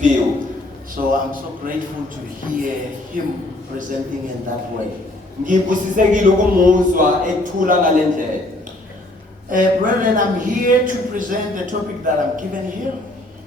field. So I'm so grateful to hear him presenting in that way. Ngibusisekile ukumuzwa ethula ngale ndlela. Brethren, I'm here to present the topic that I'm given here.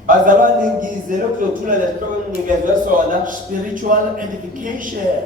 Bazalwane ngizele ukuzothula lesihloko enginikezwe sona, Spiritual edification.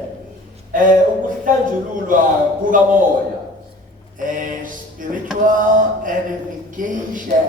ukuhlanjululwa kukamoya. Spiritual edification.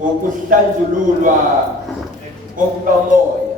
Ukuhlanjululwa kukamoya.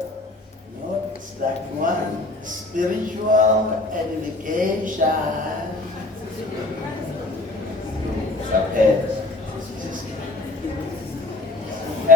No, it's like one. Spiritual edification.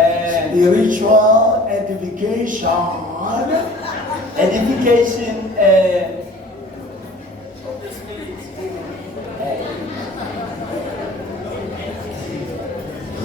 Spiritual edification. Edification.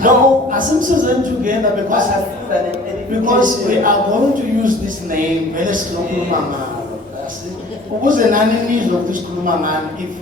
No, assumptions together because we are going to use this name. If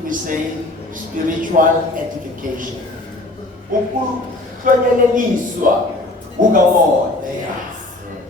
we say spiritual edification.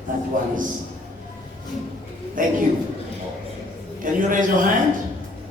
That one is. Thank you. Can you raise your hand?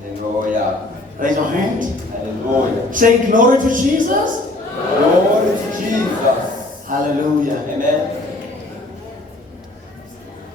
Hallelujah. Raise your hand. Hallelujah. Say glory to Jesus. Glory to Jesus. Hallelujah. Amen.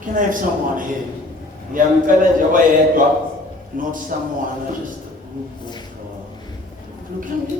Can I have someone here? Not someone, just a group of. Look at me.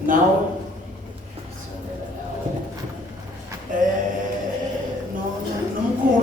Now. No, cool.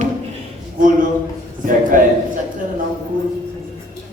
Kulu, siyaqala. Siyacela na ukhulu.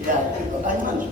Yeah, kancane.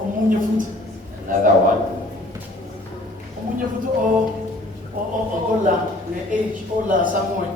Omunye futhi. Another one. Omunye futhi ola ne-age ola somewhere.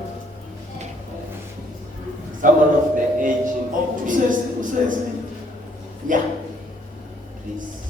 Someone of the age in Usesi. Yeah. please.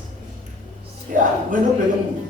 Yeah, wena ubheke umuntu.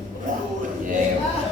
Yeah.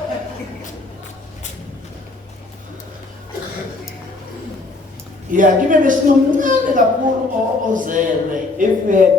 Yeah, give me sinomncane kakhulu ozelwe. If we had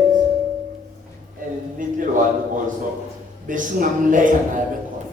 a little one also, Besingamletha naye bekhona.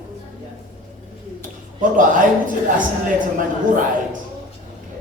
Kodwa hayi ukuthi asilethe manje ku-right.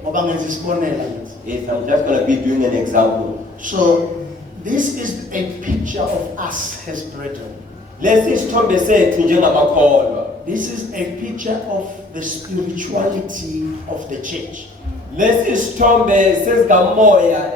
Ngoba ngenza isibonela nje. yes, I'm just going to be doing an example. So this is a picture of us as brethren. Lesi isithombe sethu njengamakholwa. This is a picture of the spirituality of the church. Lesi isithombe sesikamoya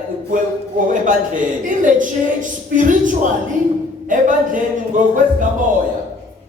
ebandleni. In the church, spiritually, Ebandleni ngokwesikamoya.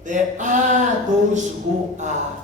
there are those who are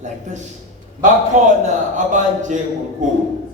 like this. Bakhona abanje uNkulunkulu.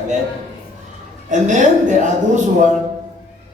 Amen. And then there are those who are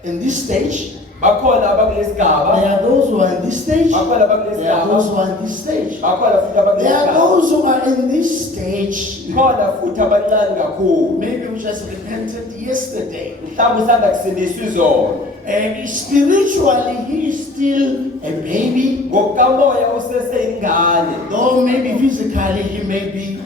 in this stage. Bakhona abakulesigaba. There are those who are in this stage. Bakhona There are those who abakulesigaba. are in this stage. Bakhona futhi There are abakulesigaba. those who are in this stage. Khona futhi abancane kakhulu. Maybe we just repented yesterday. Mhlawumbe usanda kusindiswa izolo. And spiritually, he is still a baby. Ngokukamoya useseyingane. Though maybe physically he may be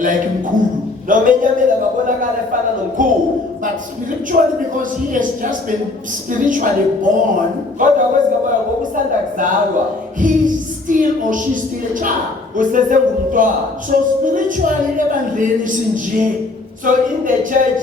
like Mkulu. Noma enyameni angabonakala efana nomkhulu. But spiritually, because he has just been spiritually born, Kodwa kwesikamoya ngoba usanda kuzalwa. he's still or she's still a child. Usesengumntwana. So spiritually, ebandleni sinje. So in the church,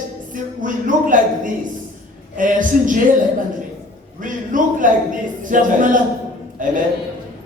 we look like this. Sinje la ebandleni. We look like this. in the church. Siyavumelana? Amen.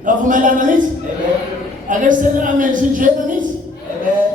Navumelana nithi? Amen. Ake sithini amen sinje nithi? Amen.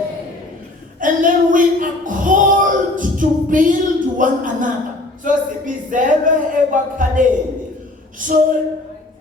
And then we are called to build one another. So sibizelwe ekwakhaleni. So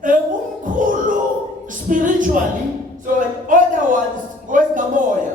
umkhulu spiritually So other ones kwesikamoya,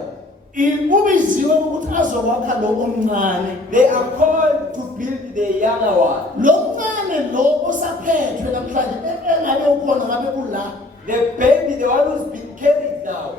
ubiziwe ukuthi azokwakha lo omncane. they are called to build the younger one. Lo mncane lo osaphethwe namhlanje engabe ukhona ngabe kula. The baby, the one who's been carried now,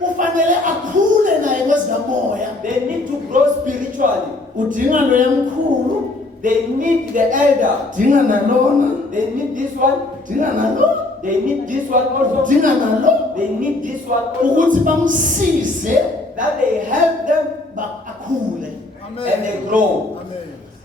Ufanele akhule naye kwezikamoya. they need to grow spiritually. Udinga lo yamkhulu, They need the elder. udinga nalona, They need this one. udinga nalo, They need this one also. udinga nalo. They need this one also. Ukuthi bamsize That they help them akhule. and they grow.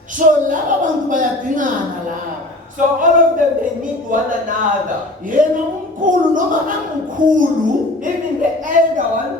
So laba bantu bayadingana laba. So all of them, they need one another. Yena umkhulu noma angumkhulu Even the elder one,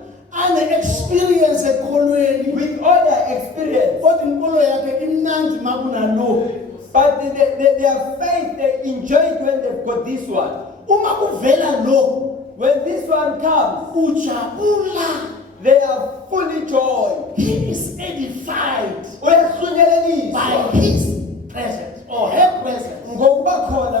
ane-experience ekholweni with all their experience, kodwa inkolo yakhe imnandi uma kunalo. but their faith, they enjoy it when they've got this one. Uma kuvela lo When this one comes, ujabula. they are fully joy. He is edified Uyahlunyeliswa by his presence or her presence. ngokuba khona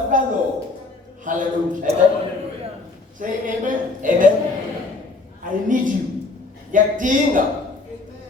kukaloo. Hallelujah. Amen. Say amen. Amen. I need you. Ngiyakudinga.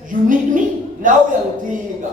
You need me. Nawe uyangidinga.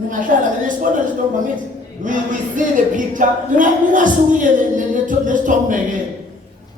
Ningahlala ngesibona lesithombe ngithi. We see the picture. Ningasukile lesithombe ke.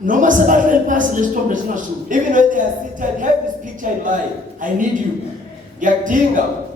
Noma sebahleli phansi lesithombe singasuki. Even when they are seated, have this picture in mind. I need you. Ngiyakudinga.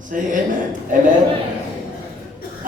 Say amen. Amen.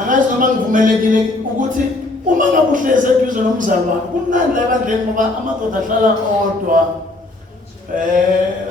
Angazi noma ngivumelekile ukuthi uma ngabe uhlezi eduze nomzalwane kumnandi la bandleni ngoba amadoda ahlala odwa.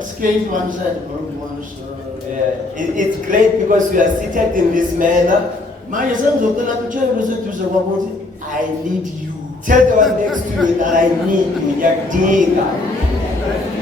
Skate one side, probably one side. It's great because we are seated in this manner. Manje sengizocela kuthele beseduze kwabo ukuthi I need you. Tell the one next to you that I need you. Ngiyakudinga.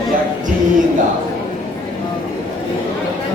Ngiyakudinga.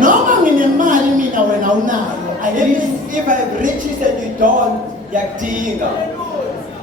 Noma nginemali mina wena unayo. I need you. If I have riches and you don't, ngiyakudinga.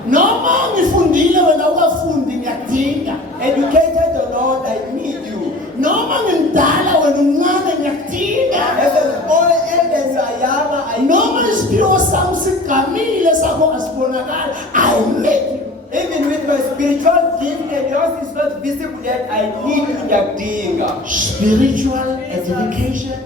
Noma ngifundile wena ukafundi ngiyakudinga. Educated or not, I need you. Noma ngimdala wena umncane ngiyakudinga. As all elders are younger, I need Noma you. isiphiwo sami sigamile sakho asibonakala. I need you. Even with my spiritual gift and yours is not visible yet, I need you. Ngiyakudinga. Spiritual edification.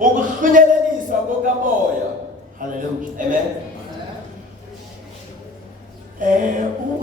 Ukuhlunyeliswa kokamoya. Hallelujah. Amen.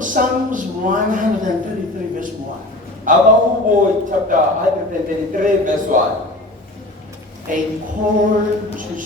Psalms 133 verse 1. Abahubo chapter 133 verse 1. A call to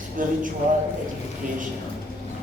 spiritual edification.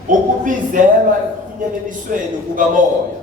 Ukubizelwa ekuhlunyelisweni kukamoya.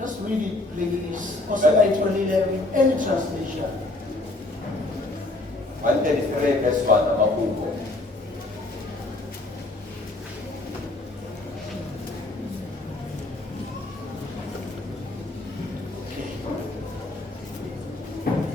Just read it, please. Also, 11, any translation. 133 verse 1 Abahubo.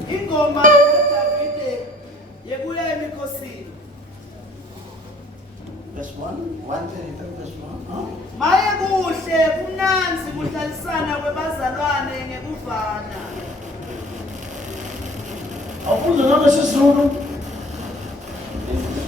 Ingoma kaDavide yekuya emikhosini. Verse 1, 133 verse 1. Huh? Maye kuhle kumnanzi kuhlalisana kwebazalwane ngekuvana. Awufunde noma sisizulu.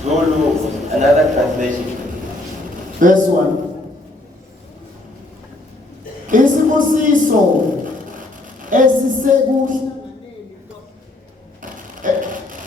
Zulu, another translation. Verse 1.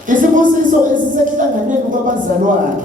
Isibusiso esisekuhlanganeni kwabazalwane,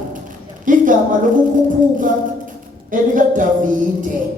igama lokukhuphuka elikaDavide.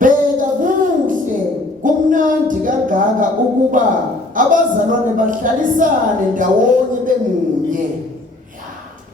Bheka kuhle kumnandi kangaka ukuba abazalwane bahlalisane ndawonye bemunye.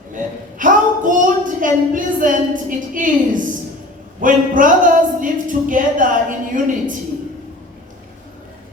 Amen. How good and pleasant it is when brothers live together in unity.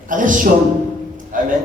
Akesishona. Amen.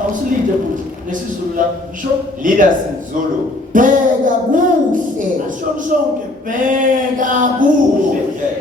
Awusilide futhi lesizulu la. Ngisho Lead us in Zulu. Bheka kuhle, asishona sonke. Bheka kuhle. Okay.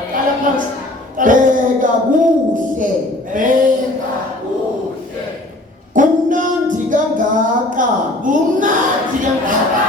Aqala phansi. bheka kuhle, Bheka kumnandi kangaka kumnandi kangaka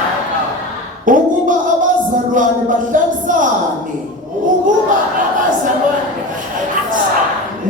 ukuba abazalwane bahlalisane ukuba abazalwane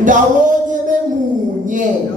ndawonye bemunye.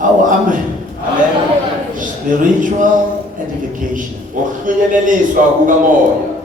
Our amen. Amen. Spiritual edification. Ukuhlunyeliswa kukamoya.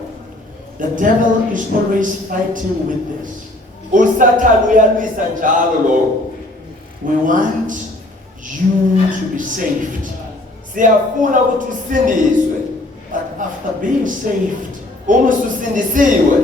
The devil is always fighting with this. uSathane uyalwisa njalo lo. We want you to be saved. Siyafuna ukuthi usindiswe. But after being saved, Uma ususindisiwe,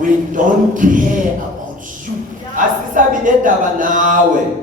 we don't care about you. asisabi nendaba nawe.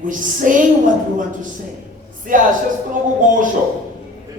We say what we want to say. Siyasho sifuna ukukusho.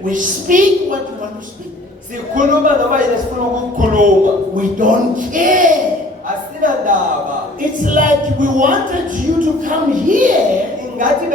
We speak what we want to speak. Sikhuluma noma yini sifuna ukukhuluma. We don't care. Asina ndaba. It's like we wanted you to come here Ingathi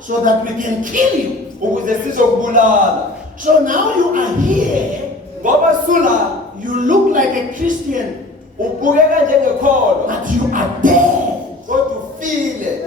so that we can kill you. ukuze sizokubulala. So now you are here, Ngoba sula you look like a Christian, ubukeka njengekholwa but you are dead. kodwa ufile.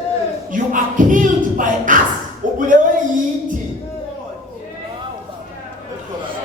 You are killed by us. Ubulewe yithi.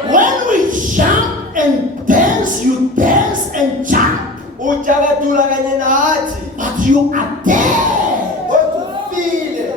When we jump and dance, you dance and jump, Ujakatula kanye nathi but you are dead. kodwa ufile.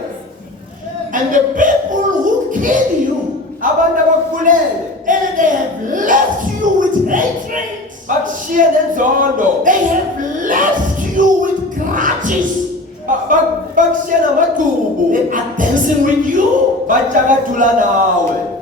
And the people who kill you, Abantu abakubulele and they have left you with hatred. bakushiye nenzondo. They have left you with grudges. Bakushiye namagqubu. They are dancing with you. Bajakatula nawe.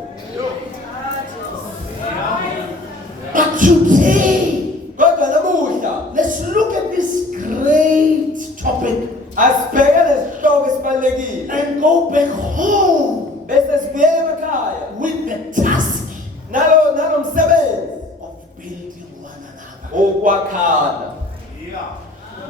But today, Kodwa namuhla let's look at this great topic asibheke lesihloko esibalulekile and go back home bese sibuyele emakhaya with the task nalomsebenzi of building one another. wokwakhana.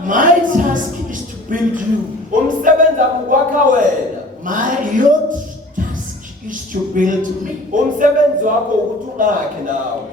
My task is to build you. Umsebenzi wami ukwakha wena. Your task is to build me. Umsebenzi wakho ukuthi ungakhe nawe.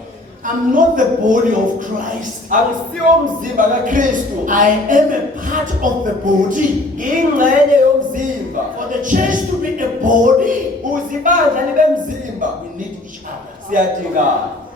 I'm not the body of Christ. Angisiwo umzimba kaKristu. I am a part of the body. Ingxenye yomzimba. For the church to be a body, Uzibandla libe mzimba. we need each other. Siyadingana.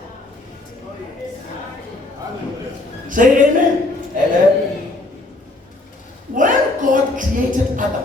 Say amen. Amen. When God created Adam,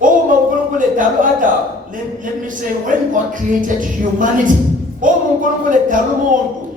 Uma uNkulunkulu edala uAdamu, let me say, when God created humanity, uma uNkulunkulu edala umuntu,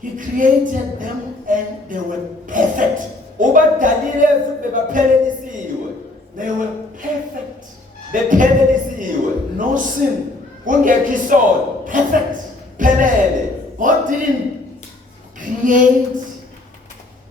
He created them and they were perfect. ubadalile futhi bebaphelelisiwe. They were perfect. Bephelelisiwe. No sin. Kungekho isono. Perfect. Phelele. God didn't create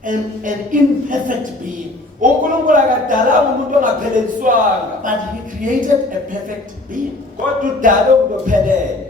an imperfect being, uNkulunkulu akadalanga umuntu ongapheleliswanga, but He created a perfect being. kodwa udala umuntu ophelele.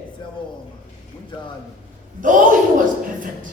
Though He was perfect,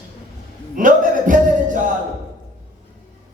Noma bephelele njalo,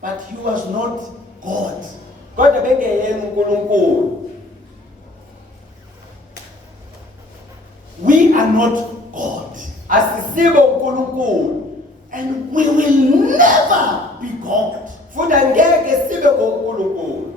but He was not God. kodwa bengeyena uNkulunkulu. We are not God. Asisibo uNkulunkulu, And we will never be God. futhi angeke sibe ngoNkulunkulu.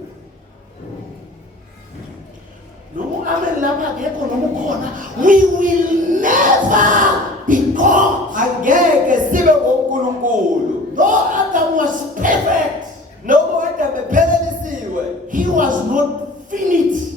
No, amen, lapha akekho noma ukhona. We will never be God. Angeke sibe ngoNkulunkulu. Though Adam was perfect, Noma uAdamu bephelelisiwe, he was not finite.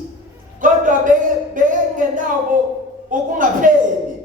kodwa bekengenawo ukungapheli.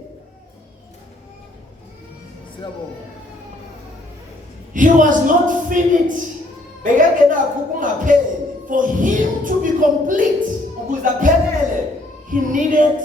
He was not finite. Bekengenakho ukungapheli. For him to be complete, Ukuze aphelele, he needed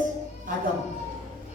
Adam.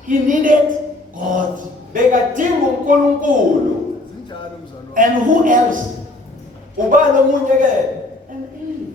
He needed God. bekadinga uNkulunkulu. And who else? Ubani omunye ke? And Eve.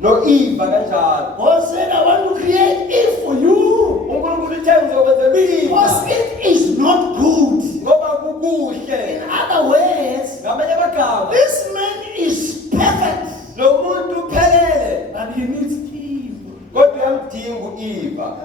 No-Eva kanjalo. God said, I want to create Eve for you. uNkulunkulu uthe ngizokwenzela Because u-Eva it is not good. ngoba kukuhle. In other words, Ngamanye amagama, this man is perfect, lo muntu uphelele, but he needs Eve. kodwa uyamdinga u-Eva.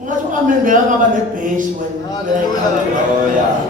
Ungasho amen bekangaba nebase when Oh yeah.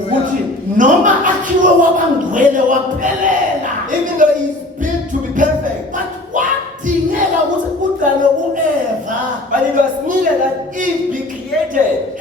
ukuthi noma akhiwe wabangcwele waphelela, Even though he's built to be perfect, but wadingeka ukuthi kudalwe u-Eva. but it was needed that Eve be created.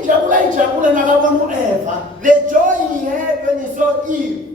Injabulo ijabule nakabona u-Eva. The joy he had when he saw Eve.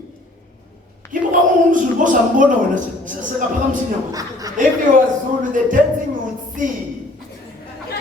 Kimi kwakungumZulu bosambona wena sekaphakamisa inyawo. If he was Zulu, the dancing you would see.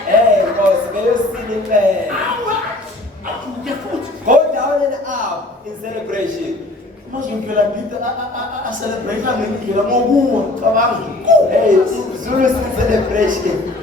Hey, boss, may you see him there. Go down and up in celebration. Mazongela bithi a-celebrate ngendlela ngokuwa cabanga. Hey, Zulu celebration.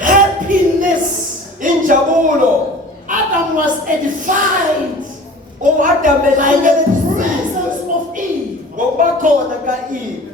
Happiness. Injabulo. Adam was edified Adam by the behlelelisiwe presence of Eve. ngokuba khona ka-Eve.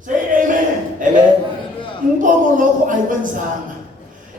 Say amen. Amen. Inkomo lokho ayikwenzanga.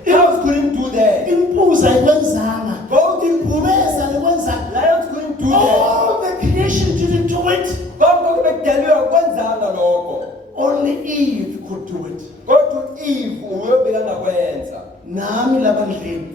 Cows couldn't do that. Impuza ayikwenzanga. Goat didn't do that. Ibhubeza ayikwenzanga. Lions couldn't do that. All the creation didn't do it. Konke bekudaliwe akwenzanga lokho. only Eve could do it. Kodwa Eve uyobeka ngakwenza. Nami lapha ndlini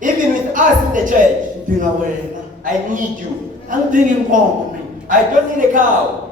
Even with us in the church, ngidinga wena. I need you. Angidingi inkomo mina. I don't need a cow.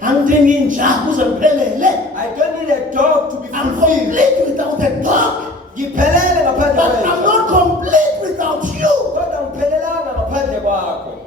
Angidingi inja kuze ngiphelele. I don't need a dog to be I'm fulfilled. complete without a dog. Ngiphelele ngaphandle But kwakho. I'm not complete without you. Kodwa ngiphelelanga ngaphandle kwakho.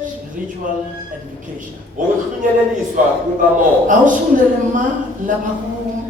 Spiritual education. Ukuhlunyeleliswa kukamoya. Awusundele ma lapha ku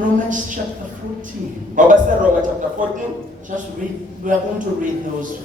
Romans chapter 14. Baba seRoma chapter 14. Just read. We are going to read those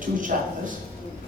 two chapters.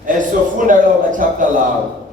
Sofunda lawo chapter lawo.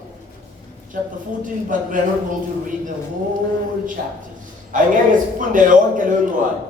Chapter 14, but we are not going to read the whole chapters. Angeke sifunde yonke leyo ncwadi.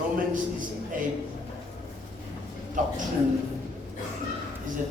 Romans is a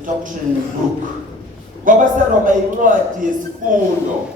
doctrine book. Baba seRoma incwadi yesifundo.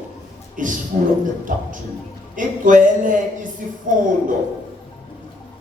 It's full of the doctrine. Igcwele isifundo.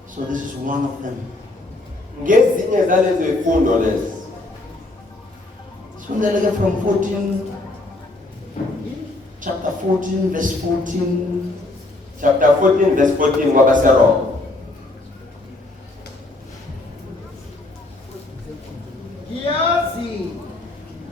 So this is one of them. Ngezinye zalezo ifundo lezi. So then from 14, chapter 14, verse 14. Chapter 14 verse 14 Baba seRoma. Ngiyazi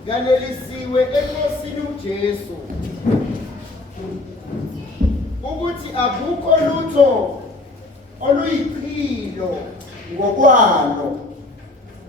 nganelisiwe eNkosini uJesu ukuthi akukho lutho oluyiqhilo ngokwalo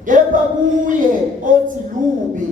kepha kuye othi lubi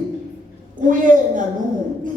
kuyena lubi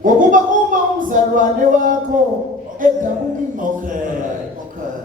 ngokuba uma umzalwane wakho edabukile Okay.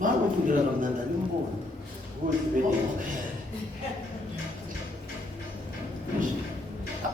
Mama ufundela kamnanda nimbono.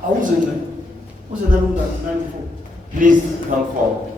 Awuzenza. Uzenza lomntana 94. Please come forward.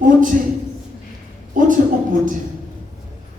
Uthi ubhuti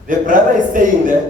The brother is saying that,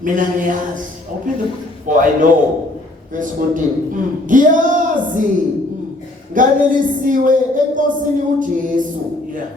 mina ngiyazi. Awuphinde for I know. verse 14 ngiyazi nganelisiwe eNkosini uJesu yeah.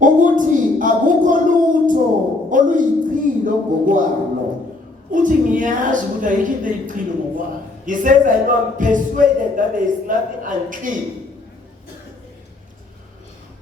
ukuthi akukho lutho oluyichilo ngokwalo Uthi ngiyazi ukuthi ayikho into eyiqhilo ngokwayo. He says, I know, I'm persuaded that there is nothing unclean.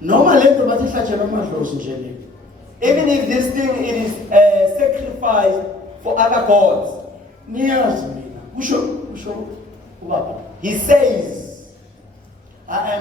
Noma lento bathi ihlatshelwa amadlozi nje le. Even if this thing it is sacrificed for other gods. Niyazi mina. Usho ubaba. He says,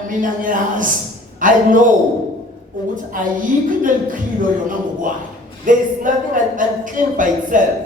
Mina ngiyazi I know ukuthi ayikho into eyiqhilo yona ngokwayo. there is nothing unclean by itself.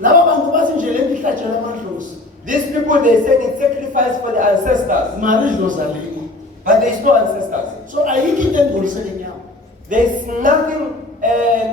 Laba bantu bathi nje lento ihlatshelwa amadlozi. These people, they say it's sacrificed for the ancestors. Mari idlozi alikho. But there is no ancestors. So ayikho into engolisele inyama. There is nothing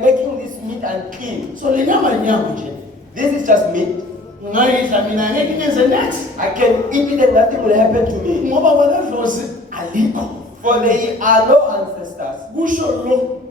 making this meat unclean. So le nyama inyama nje. This is just meat. Ngayidla mina ngeke nenze next. I can eat it and nothing will happen to me. Ngoba wena dlozi alikho. For there are no ancestors. Kusho lo.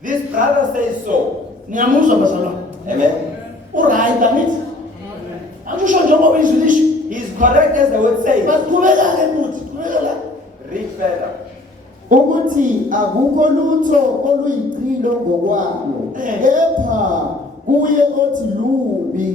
This brother says so. Niyamuzwa bazalwane. Amen. Uright amithi. Akusho njengoba izwi lisho. He is correct as the word says. But qhubeka ke futhi, qhubeka la. Read further. ukuthi akukho lutho oluyichilo ngokwalo kepha kuye othi lubi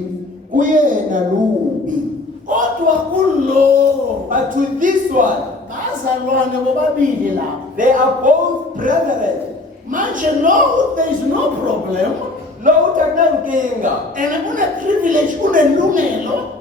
kuyena lubi Kodwa kulo But to this one, bazalwane bobabili lapho. they are both brethren. Manje lo there is no problem. Lo utanankinga. And une privilege, unelungelo,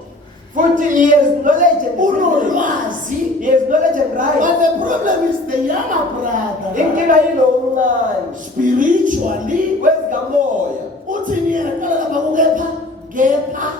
Futhi he has knowledge and privilege. unolwazi. He has knowledge and right. But the problem is the younger brother. Inkinga yilo umncane. Spiritually, Wezikamoya. uthi yena qala lapha kukepha,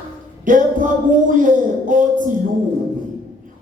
kepha kuye othi lubi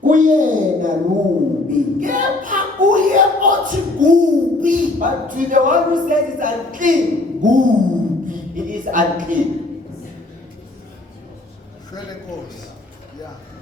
kuyena lubi kepha kuye othi kubi. But to the one who says it's unclean, kubi it is unclean.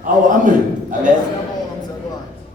Awu amen. Amen.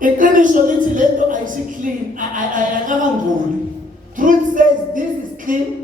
Iqiniso lithi lento ayisi-clean, ayakangangoli. Truth says this is clean.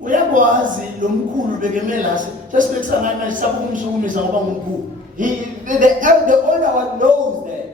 Uyakwazi lo mkhulu bekemelazi sesibekusanayo manje sabukumsukumisa ngoba ngumkhulu. The older one knows that.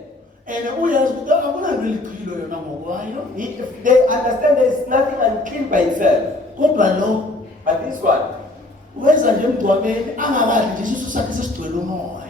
And uyazi ukuthi akuna akunanto eliqhilo yona ngokwayo. If they understand there is nothing unclean by itself. Kodwa lo But this one, weza nje emgcwabeni angakadli nje isisu sakhe sesigcwele umoya.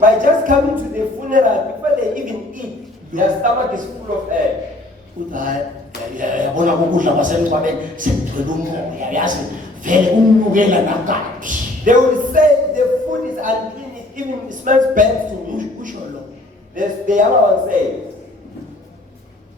by just coming to the funeral, before they even eat, their stomach is full of air. Uthi hayi yabona ukudla kwasemgcwabeni sekugcwele umoya yazi vele umnukela nakaphi. They will say the food is unclean, it even smells bad to me. Usho lo. The other one say,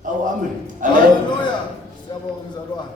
Awu amen. Amen. Siyabonga mzalwane.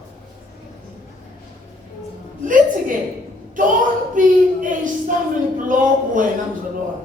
Lithi ke don't be a stumbling block wena mzalwane.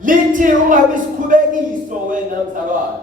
lithi ungabi isikhubekiso wena mzalwane.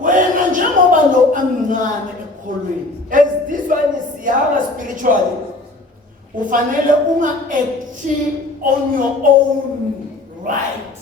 Wena njengoba lo amncane ekholweni As this one is young spiritually, ufanele unga-acti on your own right.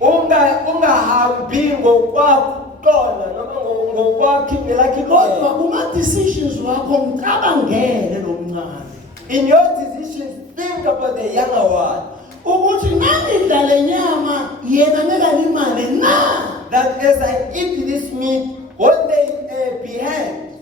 ungahambi ngokwakho uqonda noma ngokwakho ngelakho Kodwa indlela. kuma-decisions wakho mcabangele lo mncane In your decisions, think about the younger one. ukuthi ngangidla le nyama yena ngekalimali na. That as I eat this meat, won't they be hanged?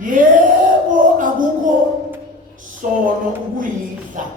Yebo akukho sono ukuyidla,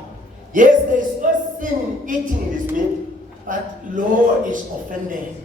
Yes, there is no sin in eating this meat, but law is offended.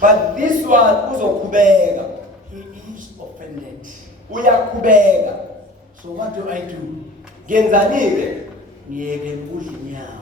but this one uzokhubeka. He is offended. Uyakhubeka. So what do I do? Ngenzani-ke? Ngiyeke ukudla inyama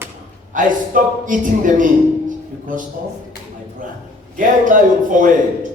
I stopped eating the meat. because of my brother. Ngenxa yomfowethu.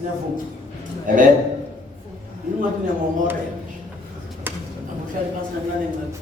Ngiyavuma. Amen. Yini ngathi ngiyamomorela nje. Angihlali phansi kancane ngathi.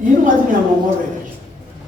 Yini ngathi ngiyamomorela nje.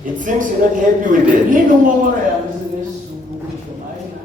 It seems you're not happy with it. Yini umomorela ngesizulu kusho mayina.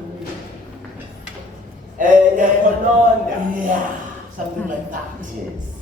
Ngiyakhononda. Yeah, something like that. Yes.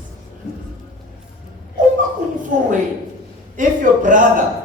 Uma umfowethu If your brother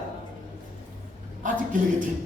athi gilikiti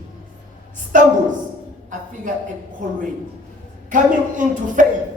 stumbles afika ekholweni coming into faith,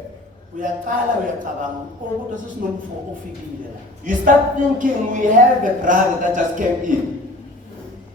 uyaqala uyacabanga ukuthi sesinomfo ofikile la. you start thinking we have a brother that just came in.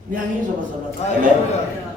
Niyangizwa bazalwane. Amen.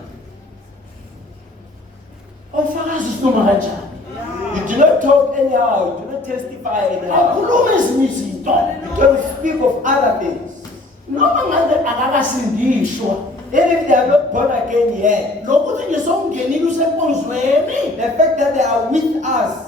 Ofakazi sinoma kanjani. You do not talk anyhow, you do not testify anyhow. Akhuluma ezinye izinto. You don't speak of other things. Noma ngabe akakasindishwa. Even if they are not born again yet, Lokuthi nje songenile usenkonzweni. the fact that they are with us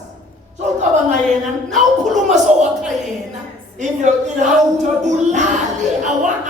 Socabanga yena nawukhuluma sowakha yena. in your house, Awubulali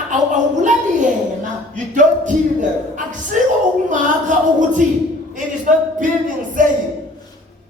awubulali yena. you don't kill them. Akusiko ukungakha ukuthi It is not building saying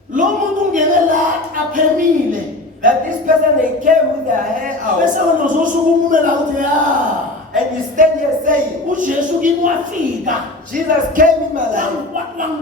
lo muntu ungene la aphemile. that this person they came with their hair Bese out, wena uzosuka umumela uthi ya. and you stand here saying uJesu kimi wafika. Jesus came in my life,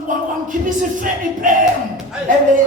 Wangikhiphisa iprem. and they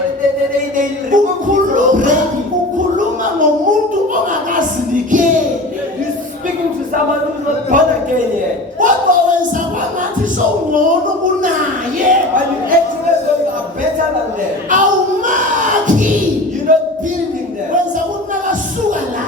remove me from praying. Ukhuluma ngomuntu ongakazinikeli. You speaking to someone who is not born again yet, Kodwa wenza kwangathi sowungcono kunaye. and you actually know you are better than them. Awumakhi. You're not building them. Wenza ukuthi nakasuka la.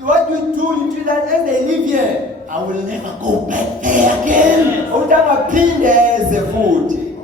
What you do that as they live here. I will never go back there again. Utangaphinde eze futhi.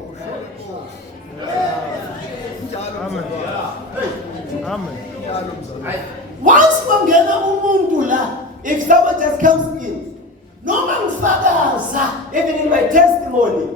Once bangena umuntu la, If someone just comes in, noma ngifakaza, even in my testimony,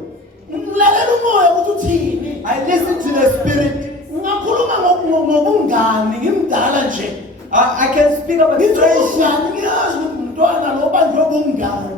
ngilalela umoya ukuthi uthini. I listen to the Spirit. Ngakhuluma ngobungani ngimdala nje. I can speak about Ngithi friendship. ubungani ngiyazi ukuthi umntwana lo banjwe ubungani.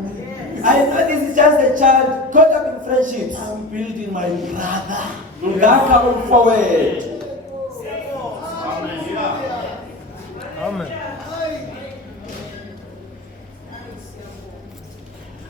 I know this is just a child caught up in friendships. I'm building my brother. Ngakha umfowethu.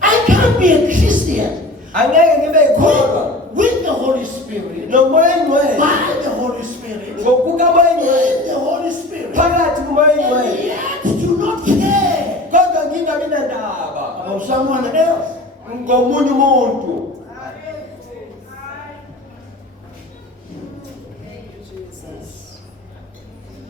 I can't be a Christian Angeke ngibe yikholwa with the Holy Spirit, nomoya oyingcwele. by the Holy Spirit, Ngokukamoya oyingcwele. in the Holy Spirit, Phakathi kumoya and oyingcwele. yet do not care Kodwa ngingabi nandaba about someone else. ngomunye umuntu.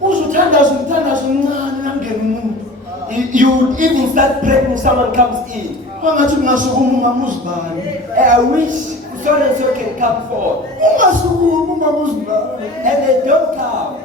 Uzuthandaza umncane nangena umuntu. You even start praying when someone comes in. Angathi ungasukuma ungamuzibani. I wish so and so can come forth. Ungasukuma ungamuzibani. And they don't come.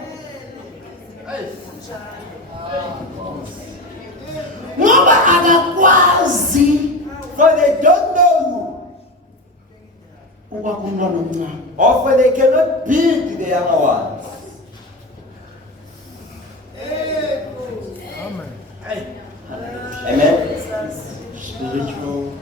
Ngoba akakwazi For they don't know you. ukwakumntwana omncane. Or for they cannot beat the younger ones. Amen. Spiritual.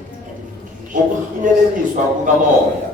Ukufinyeleliswa kukamoya.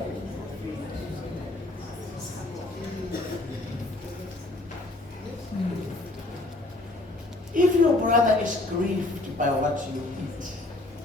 If your brother is grieved by what you eat,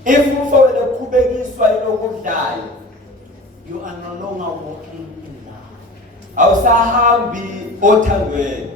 If umfowenu ekhubekiswa yilokudlayo, you are no longer walking in love. awusahambi othandweni.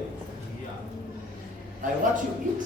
By what you eat,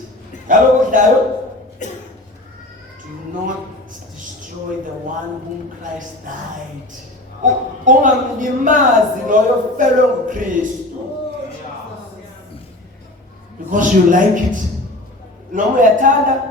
Ngalokudlayo, do not destroy the one whom Christ died. ungamlimazi loyo ofelwe nguKristu. Because you like it. Noma uyathanda,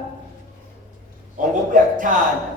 ngoba uyakuthanda.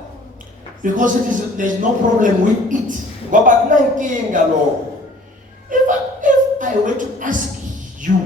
Because there's no problem with it. Ngoba kunankinga lokho. If I were to ask you,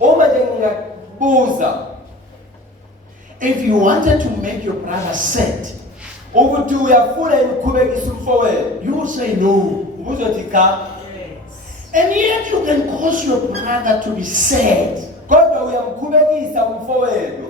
Uma nje ngingakubuza if you wanted to make your brother sad, ukuthi uyafuna yini ukukhubekisa umfowenu, you would say no. ubuzothi cha. And yet you can cause your brother to be sad Kodwa uyamkhubekisa umfowenu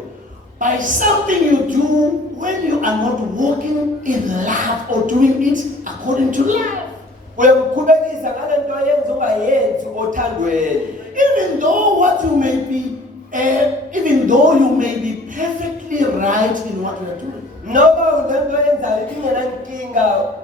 by something you do when you are not walking in love or doing it according to love. uyamkhubekisa ngalento oyenza ungayenzi othandweni. Even though what you may be, even though you may be perfectly right in what you are doing. Noma lento oyenzayo ingenankinga,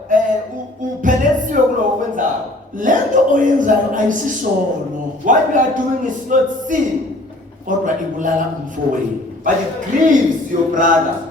uphelelisiwe kuloko okwenzayo. Lento oyenzayo ayisisono, What you are doing is not sin, kodwa ibulala umfowenu. but it grieves your brother.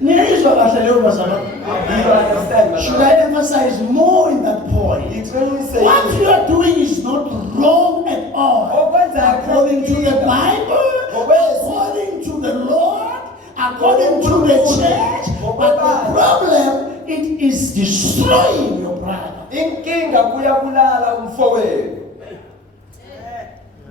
Niyayizwa kahle leyo bazalwane? Do you understand? Should I emphasize more in that point? It's when we say What you are doing is not wrong at all. okwenzayo According to the Bible, according to the Lord, according to the church, but the problem, it is destroying your brother. inkinga kuyabulala umfowenu.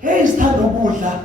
Hey, sithanda ukudla.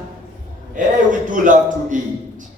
Hey, we do love to eat.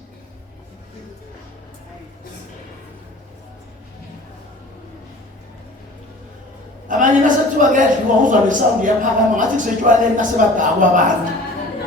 Abanye nasethiwa kuyadliwa uzwa lesound iyaphakama ngathi kusetshwaleni nasebadakwa abantu.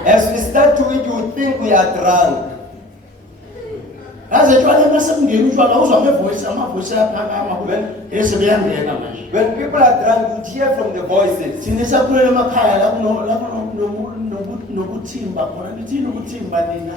As we start to eat, you think we are drunk. Yazi etshwaleni nasekungena utshwala uzwa amavoice ayaphakama bese beyangena manje. When people are drunk, you hear from the voices. Thina sakhulele emakhaya lapho nokuthimba khona nithini ukuthimba nina.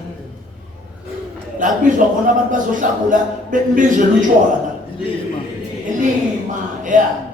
La kubizwa khona abantu bazohlakula bembizela utshwala. Ilima, yeah.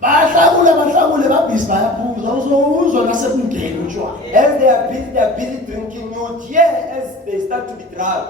Bahlakule babhizi bayaphuza uzwa nasekungena utshwala. As they are busy drinking, you hear as they start to be drunk.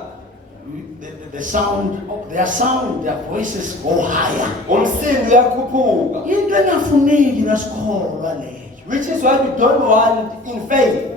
The sound, their voices go higher. Umsindo uyakhuphuka. Into engafuneki nasikholwa leyo. Which is what we don't want in faith.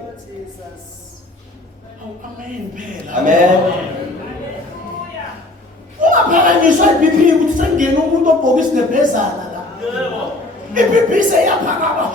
Amen phela. Amen. Ungaphakanyiswa iBP ukuthi sengena umuntu obhokisi nebhezana la. iBP seyaphakama.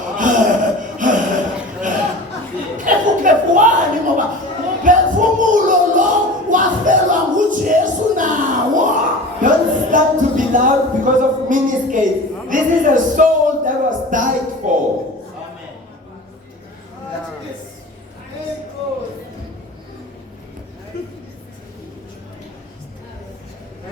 Khefu wani ngoba umphefumulo lo wafelwa nguJesu nawo. Don't start to be loud because of miniskirts. This is a soul that was died for.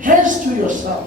Hands to yourself.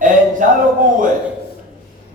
And njalo kuwe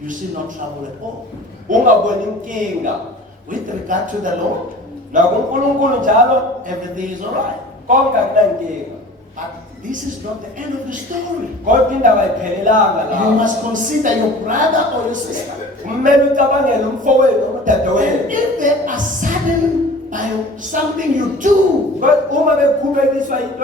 You see no trouble at all. ungaboni inkinga. With regard to the Lord, NakuNkulunkulu njalo everything is alright. konke akunankinga. But this is not the end of the story. Kodwa indaba ayiphelelanga You la. must consider your brother or your sister. Kumele ucabangele umfowenu noma udadewenu. If they are saddened by something you do, But uma bekhubekiswa into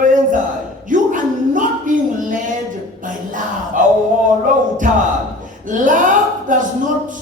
oyenzayo, you are not being led by love. awuholwa uthando. Love does not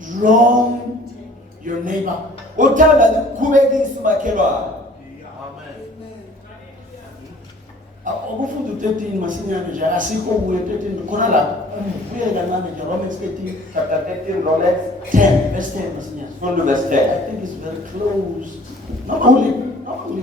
drown your neighbor. Uthanda ukukhubekisa umakhelwane. Okufunda u13 masinyane nje asikho kuye 13 khona la ubuye kancane nje Romans 13 Chapter 13 Romans 10 verse 10 masinyane. Fundo verse I 10. think it's very close. Normally kuhle.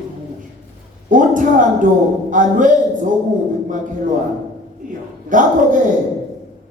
Uthando alwenzi okubi kumakhelwane. Yeah. Ngakho ke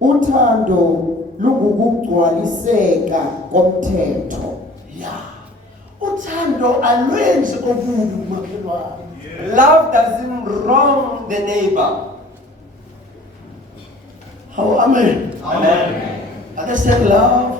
uthando lungukugcwaliseka komthetho. Yeah. Uthando alwenzi okubi kumakhelwane. Love doesn't wrong the neighbor. How amen. Amen. Understand love?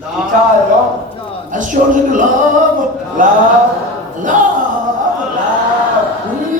Uthando, As shown in love. love, Love. love.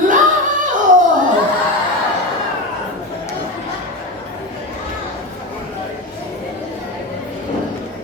Love.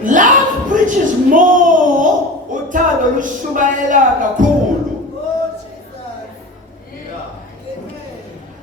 Love preaches more. Uthando lushumayela kakhulu.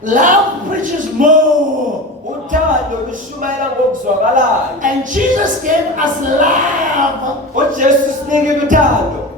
Love preaches more. Uthando lushumayela ngokuzwakalayo. And Jesus gave us love. uJesu sinikile uthando.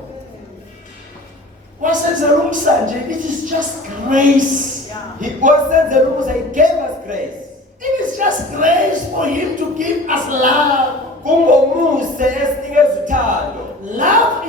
Wasenzela umsanje, it is just grace. He wasenzela ukuze he gave us grace. It is just grace for him to give us love. Kungomuse esinikeza uthando. Love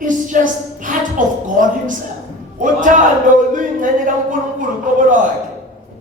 is just part of God himself. Uthando luyingxenye kaNkulunkulu qobo lwakhe.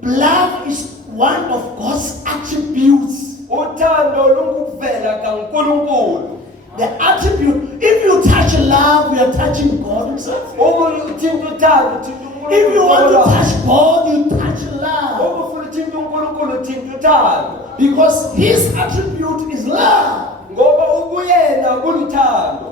Love is one of God's attributes. Uthando lungukuvela kaNkulunkulu. The attribute, if you touch love, you are touching God himself. Uma uthinta uthando uthinta uNkulunkulu. If you want to qobo lwakhe. touch God, you touch love. Uma ufuna uthinta uNkulunkulu uthinta uthando. Because his attribute is love. Ngoba ubuyena kuluthando.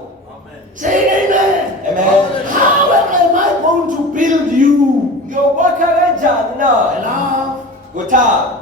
Say amen. Amen. How am I going to build you? Ngiyokwakha kanjani na? Love. Ngothando.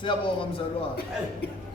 Siyabonga mzalwane.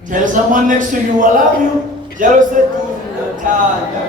Tell someone next to you, I love you. Njalo seduze ngothanda.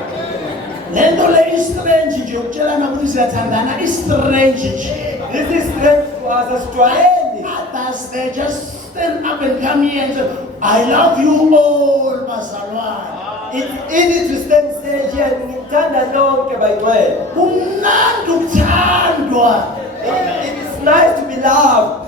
Lento le is strange nje ukutshelana ukuthi siyathandana is strange nje. This is strange to us asijwayeli. Others they just stand up and come here and say, I love you all, bazalwane. It's easy to stand stage here and ngithanda nonke bayigcwele. Kumnandi ukuthandwa. It is nice to be loved.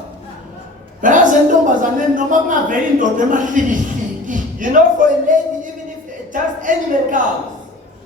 Yazi entombazaneni noma kungaveli indoda emahlikihliki. You know, for a lady, even if just any man comes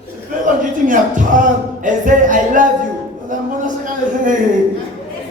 Sifika nje ithi ngiyakuthanda. and say, I love you, Ngiyambona sekale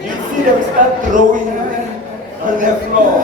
you see them start throwing on the floor.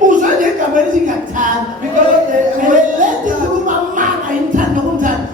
uzwe nje igama elithi ngiyakuthanda. Because Leti khuluma manga imthanda kumthanda.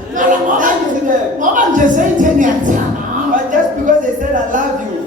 Ngoba nje seyithe ngiyakuthanda. but just because they said, I love you,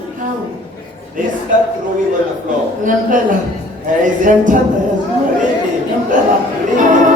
they start throwing on the floor. Ngempela. Is it Ngiyamthanda yazi. really? Ngempela. Really?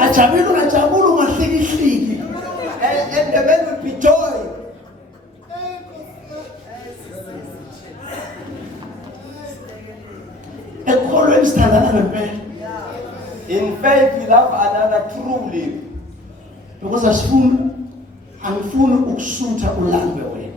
Ajabula ungajabula ungahlikihliki. And the men will be joy. Ekholweni sithandana ngempela. In faith, we love another truly. Because angifuni ukusutha ulambe wena.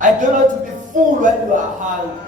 I don't want to be full when you are hungry.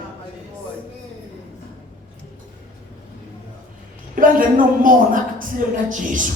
Ibandla linomona athile kaJesu.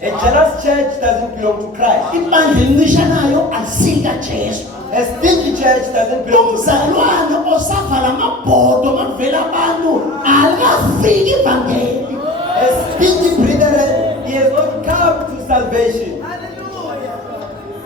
A jealous church doesn't belong to Christ. Ibandla elinishanayo asika Jesu. A stingy church doesn't belong to Christ. Umzalwane osavala amabhodo makuvela abantu alafiki ivangeli. A stingy brethren, he has not come to salvation.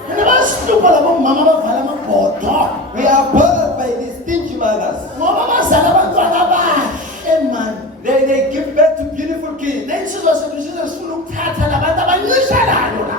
Nabasihlupha labo mama abavala amabhodo. We are bothered by these stingy mothers. Ngoba bazala abantwana abahle man. They give birth to beautiful kids. Nensizwa sethu sizesifuna ukuthatha labantu abancishanayo la.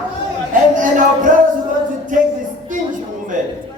And our brothers who want to take this stingy woman.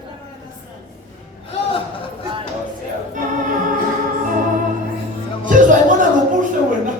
Sizwa ibona lobuhle wena.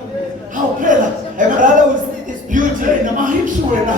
Hawu phela. A brother will see this beauty Namahips wena.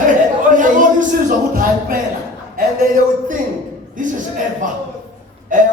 Uyabona isizwa ukuthi hayi phela. and they will think, This is Eva.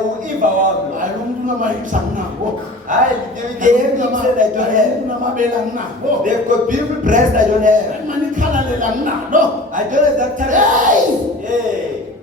uIva wami. Hayi umuntu unamahips anginako. They have hips that I don't have. Unamabele anginako. They've got beautiful breasts I don't have. Mani ikhala lela anginalo. I don't have that kind of. Hey.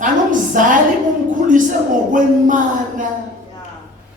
Anomzali umkhulise ngokwemana.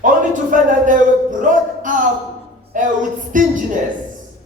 Only to find out they were brought up with stinginess.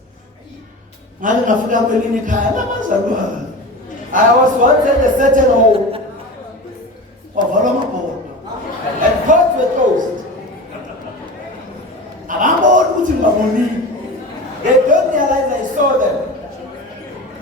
Ngake ngafika kwelinye ikhaya labazalwane. I was once at a certain home Wavalwa amabhodo. and doors were closed. Ababoni ukuthi ngibabonile. They don't realize I saw them.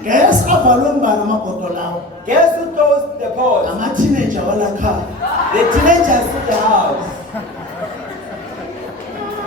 Guess avalwe ngani amabhodo lawo? Guess who closed the doors? Ama-teenager walakhaya. The teenagers in the house.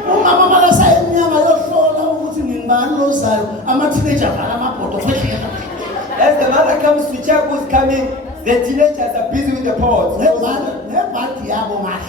Umama malasa emnyama yohlola ukuthi ngingibani lozayo. Ama-teenager avala amabhodo. As the mother comes to check who's coming, the teenagers are busy with the pots. Nebhadi yabo mahla.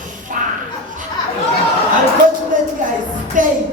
Unfortunately, I stayed.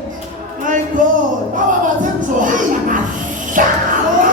My God. Baba bathe ngizohamba mahla.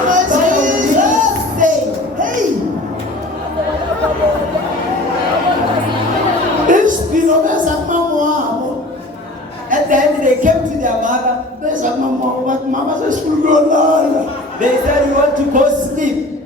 But I just stayed. Hey. Isipilo beza kumama wabo. At the end, they came to their mother. Beza kumama wabo bathi mama sesifuna ukuyolala. They said, "We want to go sleep."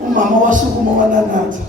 Umama wasukuma wananatha.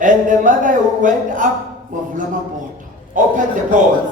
And the mother went up, Wavula amabhodo. opened the pots.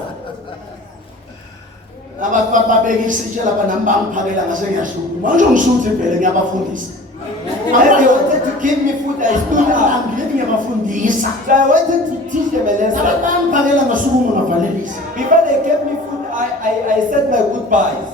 Abantu babeka isitshe lapha nami bangiphakela ngase ngiyasukuma. Manje ngisuthi vele ngiyabafundisa. And they wanted to give me food. I stood up. Ngilethi ngiyabafundisa. So I wanted to teach them a lesson. Bangiphakela ngasukuma ngavalelisa. Before they gave me food, I said my goodbyes.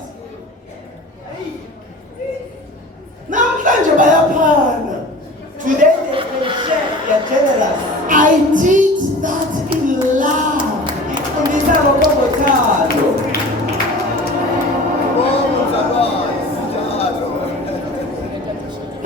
Namhlanje bayaphana. Today they share, they are generous. I did that in love. Ifundisa ngokothando.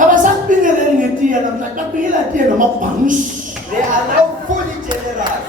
Abasakubingeleli ngetiya namhlanje babingela tiya namabhansi. They are now fully generous.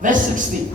Verse 16.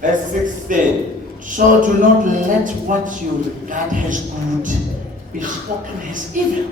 Verse 16. So do not let what you regard as good be spoken as evil.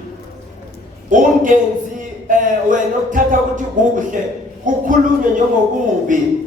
Ungenzi wena ukuthatha ukuthi kuhle kukhulunywe njengokubi.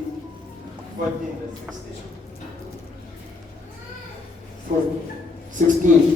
14 verse 16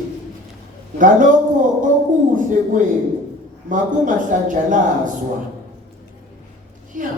Ngalokho okuhle kwenu makungahlanjalazwa. Yeah.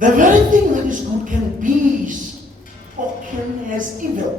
The very thing that is good can be spoken as evil.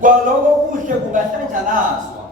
Kwaloko kuhle kungahlanjalazwa.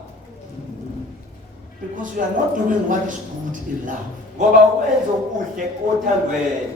Because you are not doing what is good in love. Ngoba ukwenza okuhle othandweni.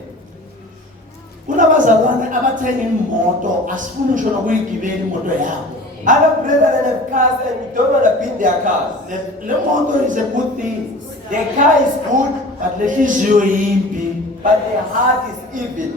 Kunabazalwane abathenga imoto asifuni usho nokuyigibela imoto yabo. Other brethren have cars and we don't want to be in their cars. Le moto is a good thing, The car is good, but le hliziyo yimbi. but the heart is evil.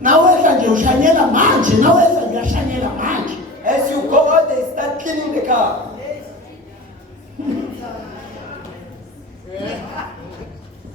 Nawehla nje ushanyela manje, nawehla nje uyashanyela manje. As you go out, they start cleaning the car.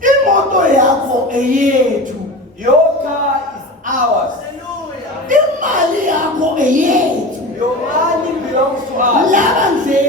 Imoto yakho eyethu. Your car is ours. Imali yakho eyethu. Your money belongs to us. Laba nje.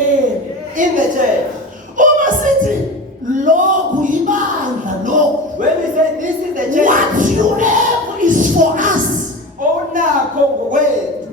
In the church. Uma sithi lokhu ibandla lokhu. When we say this is the church, What you have is for us. onakho ngokwethu.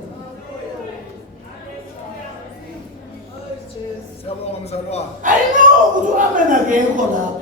Siyabonga mzalwane. I know ukuthi amen akekho lapho.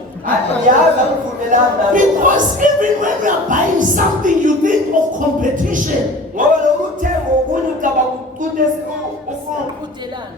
Yazi angivumelani nalo. Because even when you are buying something, you think of competition. Ngoba lokuthenga okunye ucabanga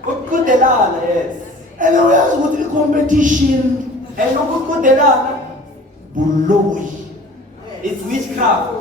ukuqhudelana, yes. And uyazi ukuthi competition And ukuqhudelana, buloyi. it's witchcraft.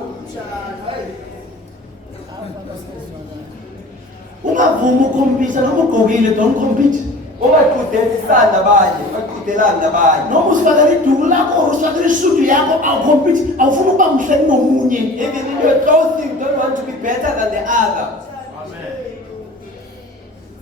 Ungavumi ukukhompitha noma ugqokile, don't compete. Ungaqhudelisani nabanye, ungaqhudelani nabanye. Noma usifakela iduku lakho or usifakela isudu yakho awucompete, awufuni ukuba mhle kunomunye. Even in your clothing, don't want to be better than the other.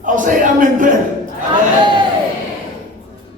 I'll say amen then.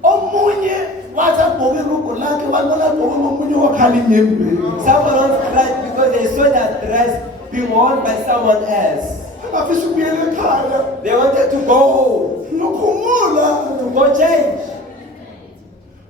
Omunye wathi agqoke irugo lakhe wabona agqoke ngomunye wakhala inyembezi. Someone else cried because they saw that dress being worn by someone else. Abafisa ukuyela ekhaya. They wanted to go home, Nokhumula. to go change.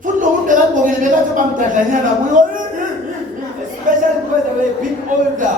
Futhi lo muntu akagqokile bekathi bamdadlanyana kuyo. Especially because they were a bit older.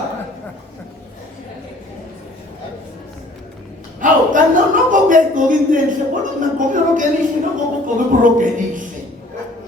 Hawu kanti nokho kuyayigqoka into enhle kodwa nagqoka irogo elihle nokho ugqoka irogo elihle.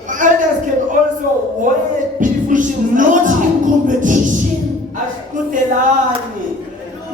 Others can also wear beautiful It's shoes. not in competition. Asikudelani.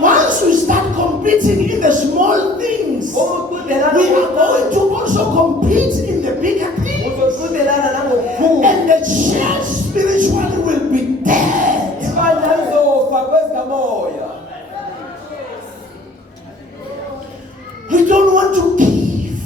Once we start competing in the small things, we are going to also compete in the bigger things. Uzokudelana nangokukhulu. And the church spiritually will be dead. Ibandla lizofa kwezikamoya. We don't want to give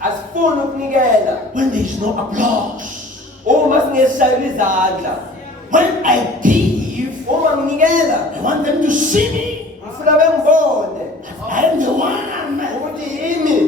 Asifuni ukunikela. when there is no applause. Uma singeshayela izandla. When I give, Uma nginikela. I want them to see me. Ngifuna bengibone. I am the one. Ukuthi yimi.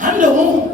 I'm the one.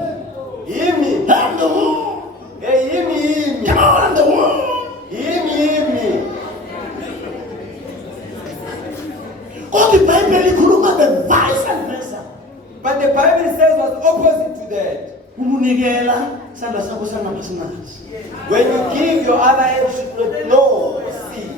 Yimi. I'm the one. Yimi. Come on, I'm the one. Yimi. God, the Bible ikhuluma the vice versa. But the Bible says what's opposite to that. Umunikela sandla sakho sangaphasinazi. When you give, your other hand should not know or see.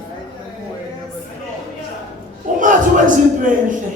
Umathi wenza into enhle,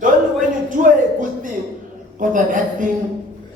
Don't when you do a good thing, kodwa that thing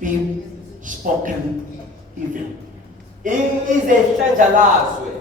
be spoken evil. izehlanjalazwe.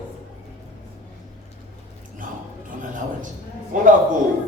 No, don't allow it. Ungavumi.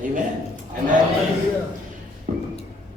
Amen. Amen.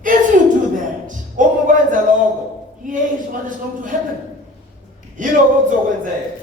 If you do that, Uma ukwenza lokho, here is what is going to happen. yilokho okuzokwenzeka.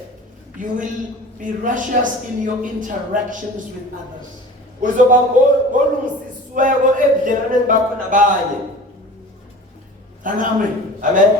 You will be righteous in your interactions with others. Uzoba ngolungisisweko ebudlelwaneni bakho nabanye. Kana amen. Amen.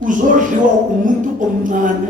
Uzodliwa umuntu omncane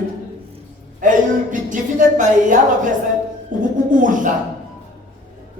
And you will be defeated by a younger person. ukudla.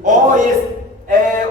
Oh yes,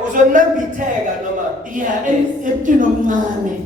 uzonambitheka noma. Yeah, Yes. emntwini omncane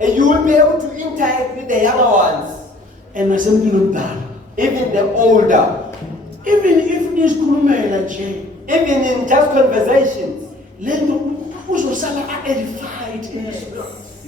And you will be able to interact with the younger ones, and nasemntwini omdala. even the older, Even if nisikhulumela nje, even in just conversations. lento uzosala edified in the spirit.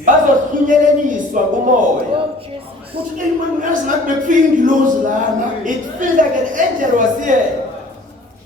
Bazohlunyeleliswa kumoya. Uthi hey man, uyazi ngathi bekufika ingilozi lana. It feels like an angel was here.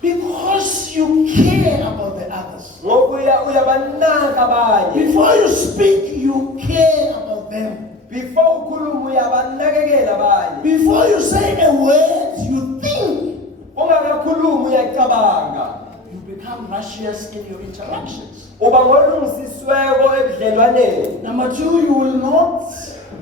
Because you care about the others. Ngoba uyabanaka abanye. Before you speak, you care about them. Before ukhuluma uyabanakekela abanye. Before you say a word, you think. Ungakakhulumi uyacabanga. You become righteous in your interactions. Uba ngolungisisweko ebudlelwaneni. Number two, you will not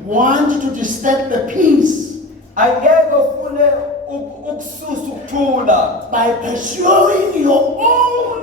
want to disturb the peace Angeke ufune ukususa ukuthula by pursuing your own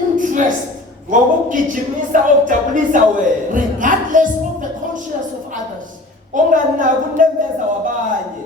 interest, ngokugijimisa okujabulisa wena. regardless of the conscience of others. Unganaki unembeza wabanye.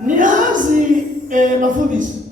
Niyazi bafundisi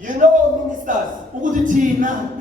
You know, ministers, ukuthi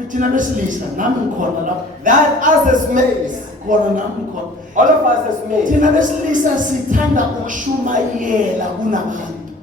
thina besilisa nami ngikhona lapho. that us as males, Khona nami ngikhona. all of us as males, Thina besilisa sithanda ukushumayela kunabantu.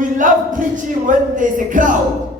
we love preaching when there's a crowd.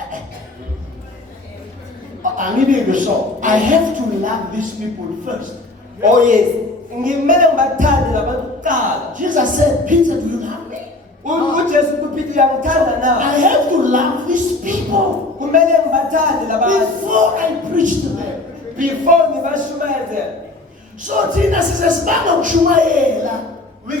Angibike so. I have to love these people first. Oh yes, ngimele ngibathande labantu kuqala. Jesus said, Peter, do you love me? uJesu kuphila uyangithanda na. I have to love these people Kumele ngibathande labantu before I preach to them. before ngibashumayeze. So thina sisesibanga ukushumayela We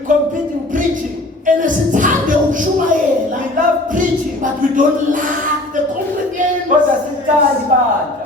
compete in preaching. and sithande ukushumayela, We love preaching, but we don't love the congregants. kodwa sithanda ibandla.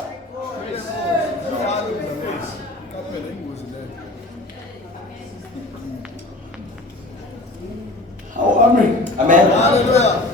How amen. Amen. Hallelujah.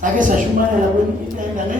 Sake sashumayela kwenye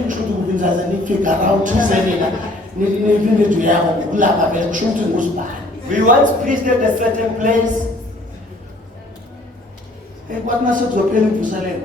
ngisho ukuthi kuvinzaza ni figure out uzenina ni vindu yako kulapha vele kusho ukuthi ngusibani. We once preached at a certain place. Kwathi mase kuzophela imvuselelo,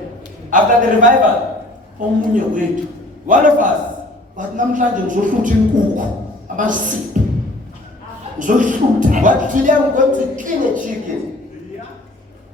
After the revival, omunye wethu one of us, wathi namhlanje ngizohlutha inkukhu amasipho. Ngizohlutha. what today I'm going to clean a chicken.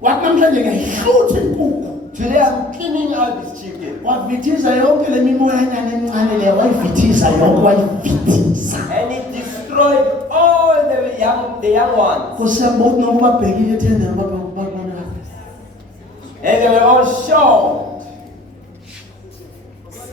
Wathi namhlanje ngiyahlutha inkukhu. Today I'm cleaning out this chicken. Wavithiza yonke le mimoyanyana emincane leyo, wayivithiza yonke, wayivithiza. And it destroyed all the young ones. Kusiyambona noma babhekile ethendeni babona. And they were all shocked.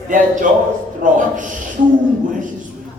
Their jaws dropped. Kabuhlungu enhliziyweni.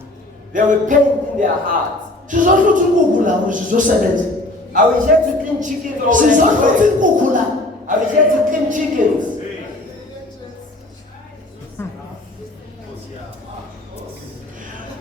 They were pained in their hearts. Sizosho ukuthi inkukhu la sizosebenza. Are we here to clean chickens or Sizosho ukuthi inkukhu la are we here to clean chickens?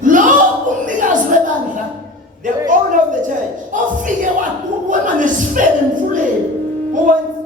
lo umnikazi webandla The owner of the church ofike wabona nesifebe emfuleni who once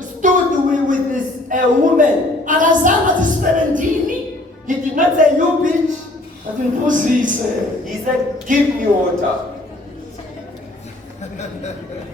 stood with this woman, akazange athi sifebe ndini he did not say, you bitch. athi ngiphuzise. He said, give me water.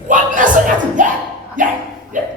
Wabese yathi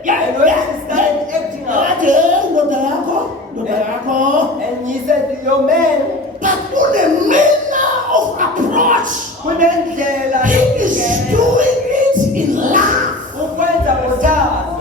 And when he started acting up, athi ndoda yakho and he said, your man, but manner of approach kunendlela he is doing it in love. ukwenza ngothando.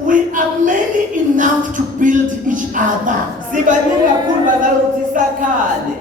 We are many enough to build each other. Sibaningi kakhulu bazali ukuthi sakhale.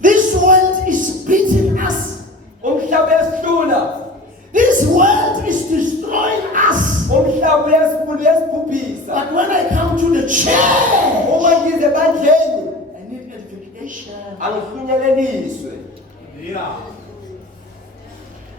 This world is beating us. Umhlaba uyasihlula. This world is destroying us. Umhlaba uyasibhubhisa. But when I come to the church, Uma ngize ebandleni, I need edification. angifinyeleliswe.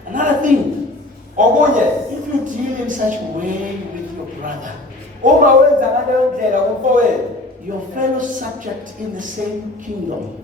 Another thing, Okunye, if you deal in such a way with your brother, uma wenza ngaleyo ndlela kumfowethu, your fellow subject in the same kingdom,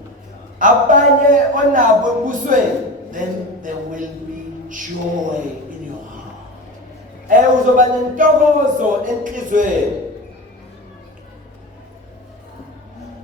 abanye onabo embusweni, then there will be joy in your heart. uzoba nentokozo enhlizweni.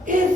If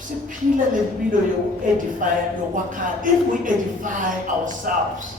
siphila lempilo yoku-edify yokwakha, if we edify ourselves,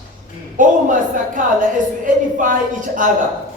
Uma sakhala, as we edify each other,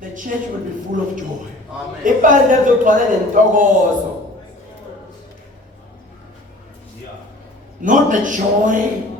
the church will be full of joy. ibandla lizogcwala nentokozo. Not the joy,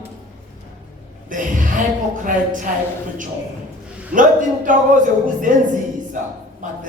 the hypocrite type of joy, Not intokozo yokuzenzisa, but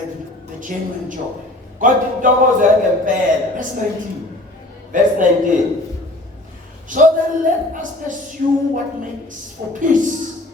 the genuine joy. kodwa intokozo yangempela. Verse 19. Verse 19. So then let us pursue what makes for peace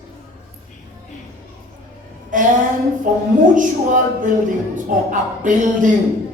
and for mutual buildings or upbuilding.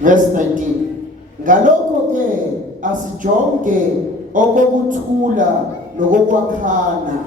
Verse 19. Ngalokho ke asijonge okokuthula nokokwakhana.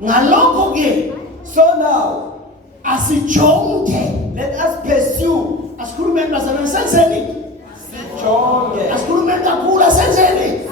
Ngalokho ke So now, asijonge. let us pursue. Asikhulume bazana senzeni. Sijonge. Asikhulume kakhulu senzeni.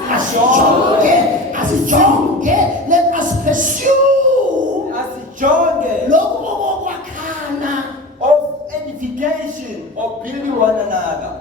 Asijonge. Let us pursue Asijonge lokho okwakhana. of edification, of building one another.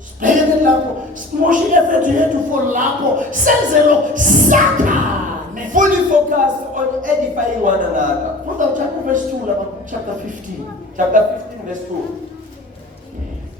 Sibheke lapho simoshe effort yethu for lapho senzelo sakha. Fully focused on edifying one another. Father chapter verse 2 lapha chapter 15. Chapter 15 verse 2.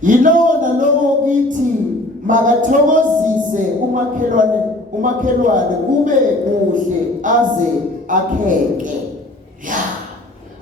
Yilowo nalowo kithi makathokozise umakhelwane kube kuhle aze akheke. Yeah.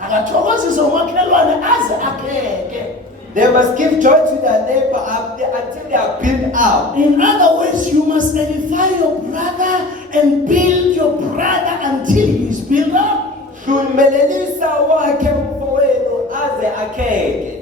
Akathokozisa umakhelwane aze akheke. They must give joy to their neighbor until they are built up. In other words, you must edify your brother and build your brother until he is built up. Hlumelelisa wakhe mfowenu aze akheke.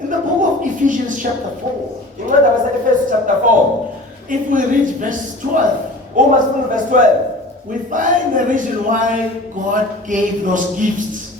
In the book of Ephesians chapter 4, Incwadi yabaseFesu chapter 4. if we read verse 12, Uma sifunda verse 12. we find the reason why God gave those gifts.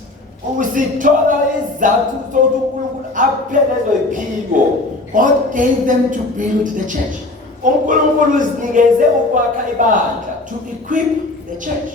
Usithola izathu zokuthi uNkulunkulu aphe lezo iphiwo. God gave them to build the church, uNkulunkulu uzinikeze ukwakha ibandla. to equip the church.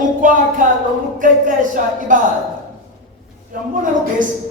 Ukwakha nokuqeqesha ibandla. Uyambona lo gesi?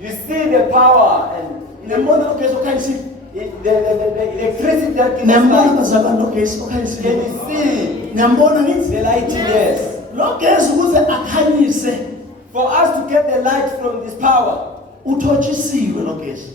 You see the power and Uyambona lo gesi okanye the electricity that gives Uyambona light. bazalwane lo gesi okanye Can you see Uyambona nithi? the lighting? Yes. Lo gesi ukuze akhanyise For us to get the light from this power, uthotshisiwe lo gesi.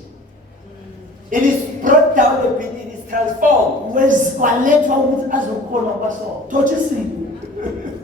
it is brought down a bit, it is transformed. Walethwa ukuthi azokholwa kwaso. Thotshisiwe.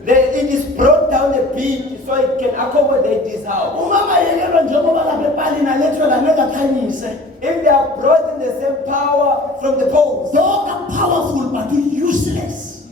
It is brought down a bit so it can accommodate this house. Uma bayekelwa njengoba lapha ePalini alethwe la megakhanyise. If they are brought in the same power from the poles, They are powerful but useless.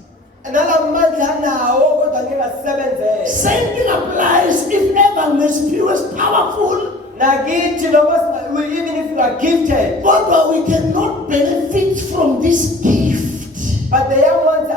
nalamandla nawo kodwa ngeke asebenze. Same thing applies if ever Spirit is powerful. Nakithi noma even if you are gifted, But we cannot benefit from this gift. but the young ones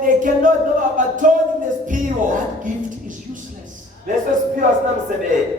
they cannot know about turning the spirit. That gift is useless. Leso spirit sinamsebenzi.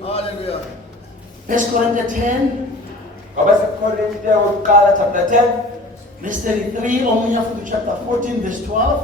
Hallelujah. 1 Corinthians 10, Ngoba siKorinte wokuqala chapter 10, verse 33, omunye futhi chapter 14, verse 12.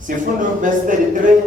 sifunda verse 33,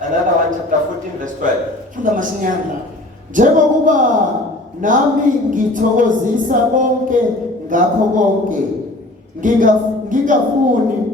another one chapter 14 verse 12. Funda masinyana. njengokuba nami ngithokozisa bonke ngakho konke ngingafuni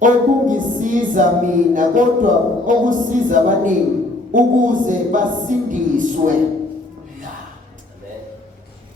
okungisiza mina kodwa okusiza abaningi ukuze basindiswe.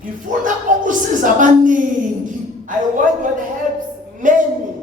Ngifuna ukusiza abaningi. I want what helps many,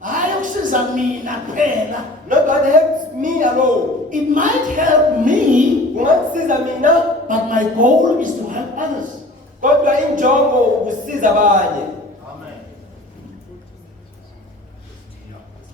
Hayi ukusiza mina kuphela. not what helps me alone. It might help me, Kungasiza mina, but my goal is to help others. kodwa injongo ukusiza abanye.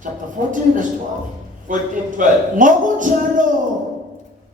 Chapter 14, verse 12. 14:12. Ngokunjalo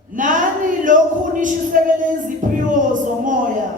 nani lokhu nishisekele iziphiwo zomoya.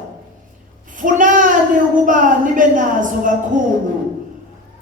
Funani ukuba nibe nazo kakhulu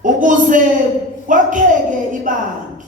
ukuze kwakheke ibandla.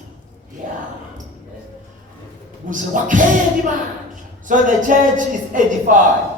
Ukuze kwakheke ibandla. So the church is edified.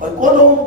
Oikodom.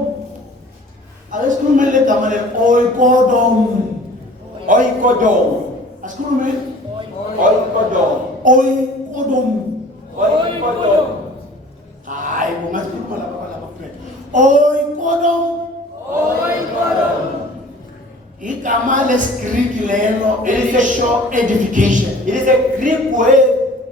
Asikhulume le gama le oikodom. Oikodom. Asikhulume Oikodom. oikodom. Oikodom. Hayi ungasikhuluma lapha kuphela. Oikodom. Igama lesiGreek lelo elisho edification. It is a Greek word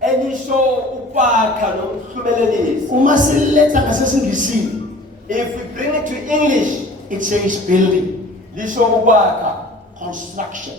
elisho ukwakha nokuhlumelelisa. Uma siletha ngasesiNgisini, If we bring it to English, it says building, lisho ukwakha. construction,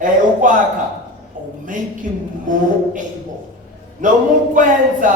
Ukwakha. or making more able. Noma ukwenza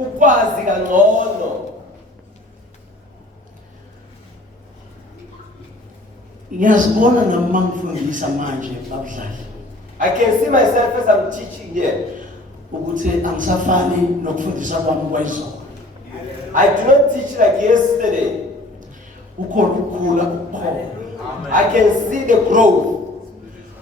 ukwazi kangcono. Ngiyazibona nami mangifundisa manje babudlali I can see myself as I'm teaching here. ukuthi angisafani nokufundisa kwami kwayizolo. I do not teach like yesterday. Ukhona ukukhula ukukhona. I can see the growth.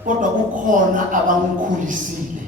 Kodwa kukhona abangikhulisile.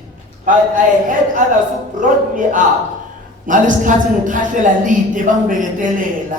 But I had others who brought me up. Ngalesikhathi ngikhahlela lide bangibeketelela.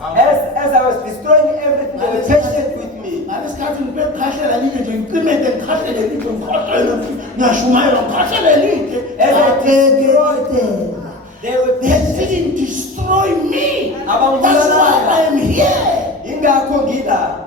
As I was destroying everything, they were patient with me. Ngalesikhathi ngikhahlela lide nje ngicimete ngikhahlele lide ngikhahlele ngiyashumayela ngikhahlele lide. As I destroyed them, they were They patient. didn't destroy me. That's why I am here. Ingakho ngila.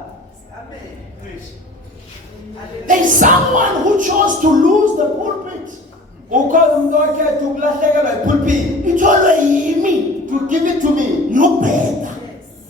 There's someone who chose to lose the pulpit. Ukhona umuntu okhetha ukulahlekelwa ipulpit, Itholwe yimi. to give it to me. Ngiyobheda.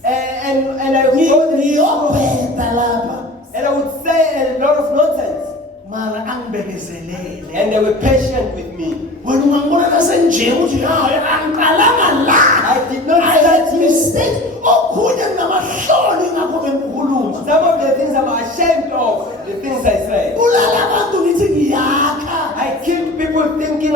And I would go there, Ngiyobheda lapha. and I would say a lot of nonsense. Mara angibekezelele. And they were patient with me. Wena ungangibona nasenje uthi hayi angiqalanga la. I did not I say had that. mistake. Okhunye ngamahloni ngakho bengikhuluma. Some of the things I'm ashamed of, the things I say. Ulala abantu ngithi ngiyakha. I keep people thinking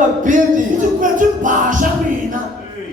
I'm building. Ngithi ngiphethe ibhasha mina.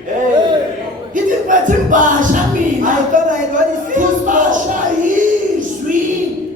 Hey, Ngithi ngiphethe ibhasha mina. I thought I had what is Ibhasha yizwi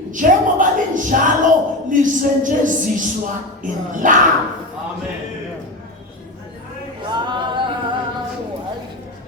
njengoba linjalo lisetshenziswa in love.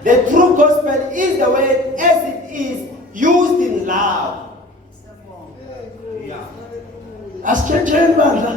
The true gospel is the word as it is used in love. Asitshentsheni bandla.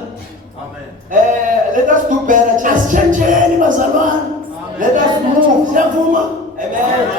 Let us do better, church. Asitshentsheni bazalwane. Let us move. Siyavuma? Amen.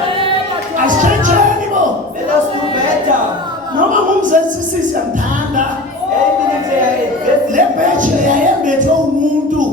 Asitshentsheni bo. Let us do better. Noma ngumzensisi siyamthanda. Even if they are Le bheji yayembethwe umuntu.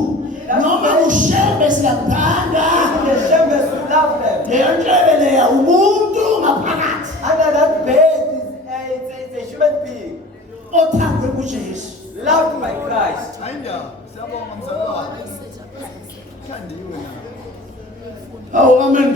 Noma ushembe siyamthanda. the shepherds to love them. Leyo ndlebe leya umuntu ngaphakathi. Under that bed is Siyabonga mzalwane. Uthandiwe na. Oh, amen.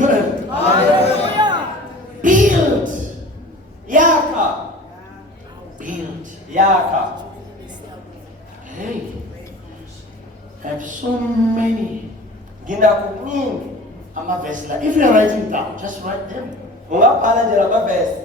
Build. Yaka. Build. Yaka. Hey, I have so many. Gina kuningi. Amavesi. If you're writing down, just write them. Ungabhala nje lamavesi.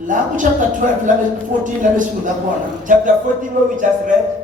La chapter 12, la 14, la sifunda khona. Chapter 14 where we just read,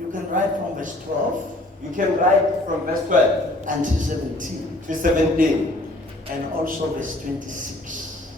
You can write from verse 12 you can write from verse 12 until 17, to 17. and also verse 26.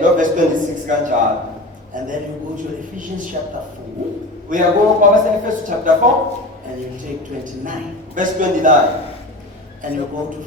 No verse 26 kanjalo. And then you go to Ephesians chapter 4, We are going to Ephesians chapter 4, and you take 29. verse 29. And you go to 1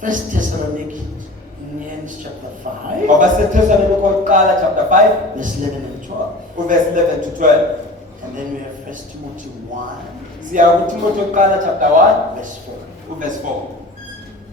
Thessalonians chapter 5, Thessalonica chapter 5, verse 11 and 12. verse 11 to 12. And then we have 1 Timothy 1, Siya Timothy chapter 1, verse 4. verse 4.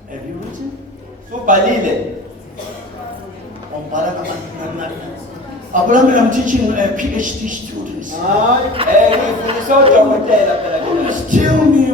Have you written? So balile. I'm teaching PhD students. Always tell me,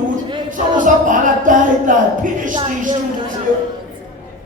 someone's a PhD students.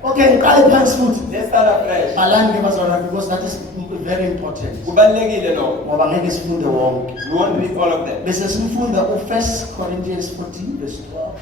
Okay, guidance food. Let's start afresh. Because that is very important. Kubalulekile lo. Ngoba ngeke sifunde wonke. We won't read all of them. Bese sifunda u1 Corinthians 14 verse 12.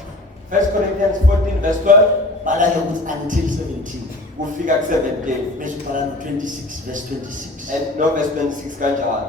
1 Corinthians 14 verse 12. Balale ukuthi until 17. Kufika ku 17. Bese ubhala no 26 verse 26. And no verse 26 kanjalo.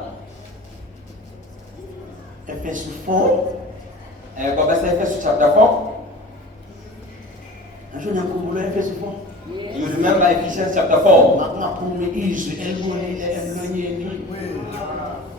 Ephesians 4. Ngoba Ephesians chapter 4. Ngisho nyakhumbula Ephesians 4. You remember Ephesians chapter 4. Makungaphumi izwi elibonile emlonyeni.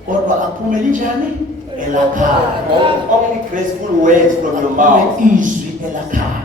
Kodwa aphume linjani? Elakhayo. Only graceful words from your mouth. Izwi elakhayo.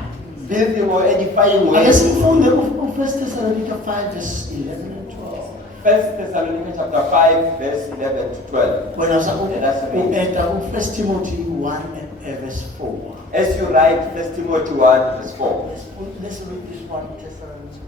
Building or edifying Ake words. sifunde u1 Thessalonica 5 verse 11 and 12. 1 Thessalonians chapter 5 verse 11 to 12. Wena u-eda u1 Timothy 1 and verse 4. As you write 1 Timothy 1 verse 4. Let's read this one Thessalonica.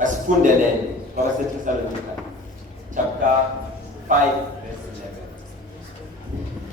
Asifunde nene ngoba Thessalonica chapter 5 verse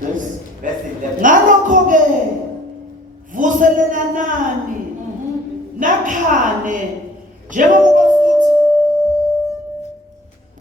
11. Yes, verse 11. Ngalokho-ke vuselelanani nakhane njengoba futhi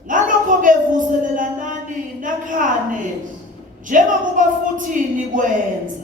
ngalokho-ke vuselelanani nakhane njengoba futhi nikwenza.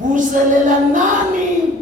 Vuselelanani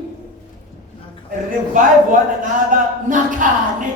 Revive one another, nakhane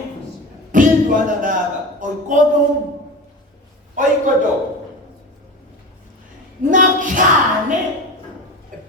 build one another. oikodo Oikodo, nakhane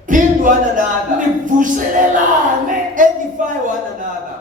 build one another, nivuselelane. edify one another.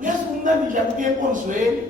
Uyazi kumnandi nje ukuya enkonzweni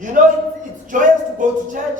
You know, it's joyous to go to church.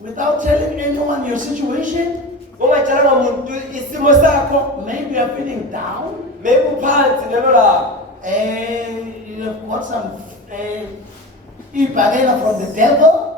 without telling anyone your situation. Ungatshelanga umuntu isimo sakho, Maybe you are feeling down. maybe uphansi lelo la. You have got some ibhakela from the devil.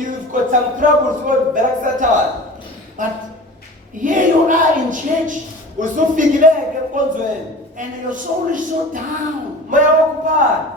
You've got some troubles with Satan. But here you are in church Usufikile enkonzweni. and your soul is so down. Moya wakho phansi.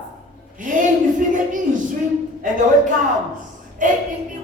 Hey, nifike izwi. And the word comes.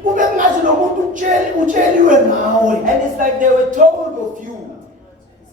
Kube kungathi lo muntu utsheliwe ngawe. And it's like they were told of you.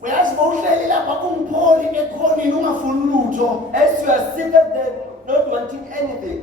Uyazi bawuhleli lapha kumpholi ekhonini ungafuni lutho. As you are seated there, not wanting anything.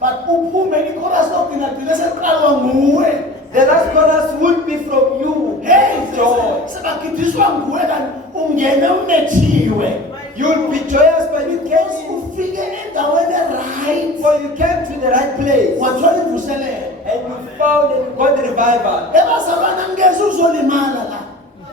But uphume ichorus lokugcina gcina seqalwa nguwe. The last chorus would be from you. Hey, Joy. sebagidiswa nguwe kanti ungene unethiwe. You'll be joyous, but you Because came in. ufike endaweni right. For you came to the right place. Wathola imvuselelo. And you found and you got the revival. Ebazalwana angeze uzolimala la.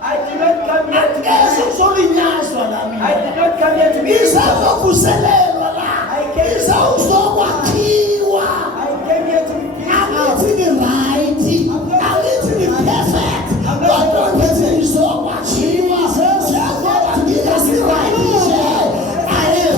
I did not come here to Angeze be. uzolinyazwa la mina. I did not come here to be. Izazovuselelwa la. Izawuzokwakhiwa. I came here to be peaceful. Angithi ni right. Angithi ni perfect. Kodwa ngithi izokwakhiwa. Njengoba ngina si-right nje. I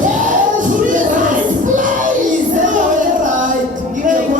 came to the right place.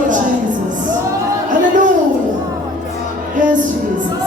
Jesus. Hallelujah. Yes, Jesus.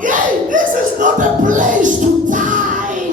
Hey, this is not a place to die.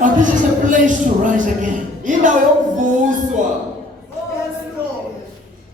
But this is a place to rise again. Indawo yokuvuswa.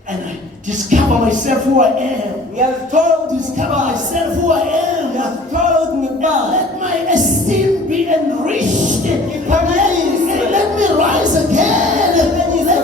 And Discover myself who I am. Ngiyazithola Discover myself who I am. ngiyazithola ukuthi And ngibani. let my esteem be enriched. Let me rise again. Let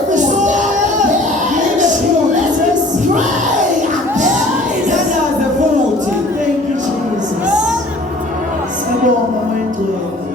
me soar again. Let me pray again. Nanaze futhi. Thank you, Jesus. Sibonga wengcwele.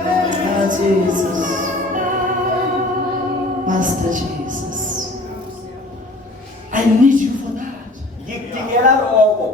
Ah, Jesus. Master Jesus. I need you for that. Ngikudingela lokho.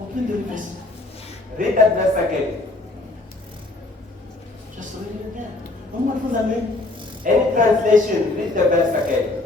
Open the verse. Read that verse again. Just read it again. One more for the name. Any translation, read the verse again.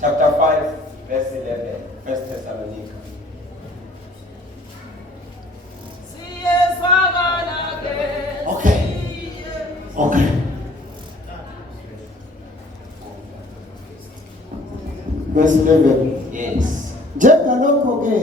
Chapter 5, verse 11, 1 Thessalonica. Okay. Okay. Verse 11. Yes. Njengalokho ke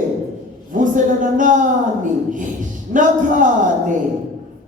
vuselana nani nakhane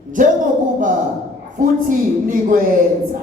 njengokuba futhi nikwenza.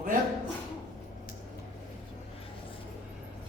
Okay.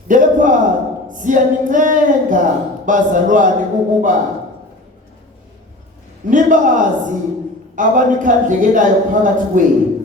Kepha siyanincenga bazalwane ukuba nibazi abanikhandlekelayo phakathi kwenu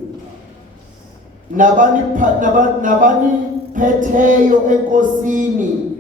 nabaniphetheyo enkosini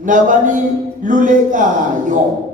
nabanilulekayo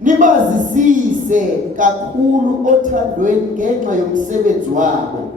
nibazisise kakhulu othandweni ngenxa yomsebenzi wabo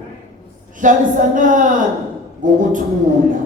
hlalisanani ngokuthula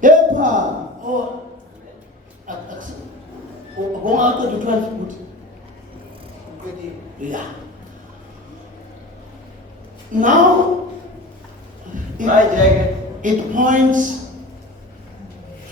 kepha Go out to 12 foot. Yeah. Now it points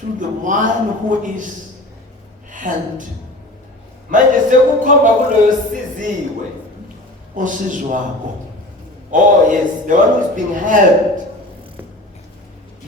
to the one who is helped. Manje sekukhomba kuloyo siziwe. Osizwako. Oh yes, the one who's being helped.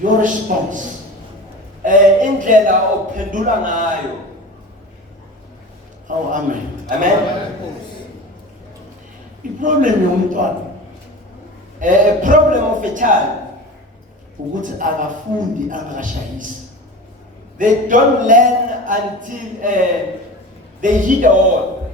Your response. Indlela ophendula ngayo. Oh, amen. Amen. The problem yomntwana A problem of a child. ukuthi akafundi angashayisi. They don't learn until they hit a wall.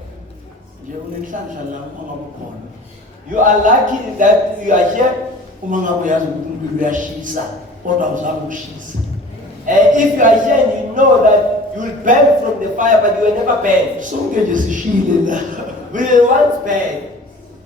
Nje unenhlanhla la ungabe khona. You are lucky that you are here. Uma ngabe uyazi ukuthi impilo uyashisa kodwa uzama ukushisa. If you are here and you know that you will burn from the fire, but you will never burn. Sonke nje sishile la. We will once burn.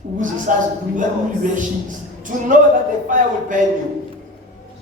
Ukuze sazi ukuthi impilo uyashisa. To know that the fire will burn you.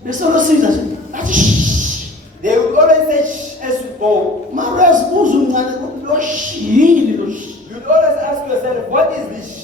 Bese losiza athi shh. They will always say shh as you go. Mara sibuza uncane loshile lo shh. You will always ask yourself, what is this shh?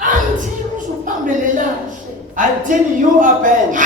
Until uzubambelela Until you are burned.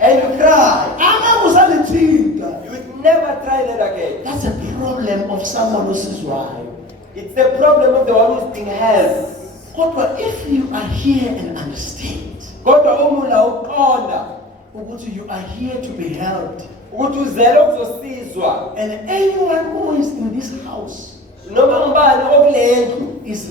And you cry. angakuzalithinta. You will never try that again. That's a problem of someone osizwayo. It's the problem of the one who's being held. Kodwa if you are here and understand Kodwa umula uqonda ukuthi you are here to be helped, ukuthi uzele ukuzosizwa. and anyone who is in this house Noma ngubani okulendlu is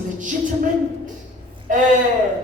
legitimate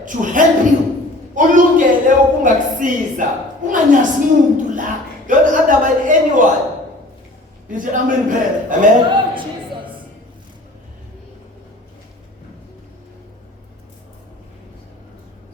to help you. ulungele ukungakusiza. Unganyazi umuntu la. Don't undermine anyone. Ithi amen phela. Amen.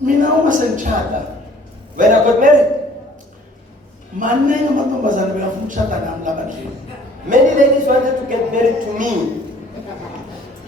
Mina uma sengitshada, When I got married, maningi amantombazane beyafuna ukushada nami labandleni. many ladies wanted to get married to me.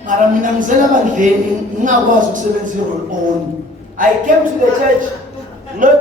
Mara mina ngizela abandleni ngingakwazi ukusebenzisa i-roll on. I came to the church not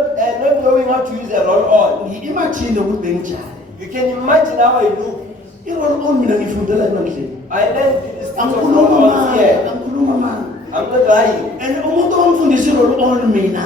knowing how to use a roll-on. Ngi-imagine ukuthi benginjani. You can imagine how I look. I-roll on mina ngifundela emandleni. I learned this thing of Angikhuluma roll-ons here. manje, angikhuluma manje. I'm not lying. And umuntu owangifundisa i-roll on mina.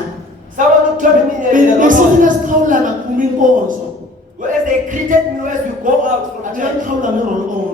Someone who taught me the Bese roll-on. thina siqhawulana kuphuma inkonzo. As they greeted me as we go out from Athi church, ngiqhawula nge-roll on.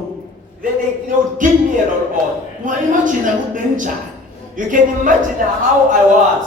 then they would give me a roll-on. Ungayimagine ukuthi benginjani. You can imagine how I was.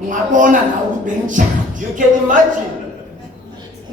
Ungabona nawe ukuthi benginjani. You can imagine.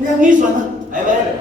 Uyangizwa na? Amen.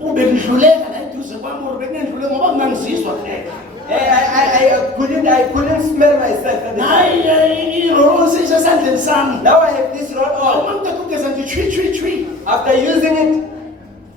Ube ngidluleka la eduze kwami or bekungidlule ngoba ngangizizwa phela. I couldn't smell myself at the time. Hayi irolo sisha sandleni sami. Now I have this roll on. Uma ngikugeza nje chwi. After using it,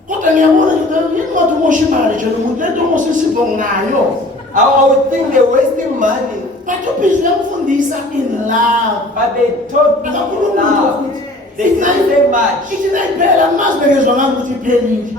Kodwa ngiyabona nje yini kodwa umosha imali nje umuntu lento umosha isipho nginayo. I would think they're wasting money. Bathi ubhizi yamfundisa in love. But they taught me love. They didn't say much. Ithi nayiphela mazibekezwa ngami ukuthi iphelile.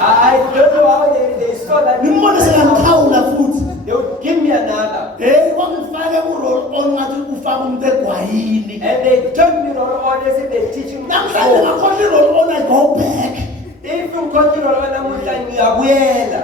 I don't know how they saw that. Nimbone sekangikhawula futhi. They would give me another. Wangifake ku-roll on ngathi ufaka umuntu egwayini. And they taught me roll on as if they're teaching me. Namhlanje ngakhohlwa i-roll on, I go back. If you continue roll on, namuhla ngiyabuyela.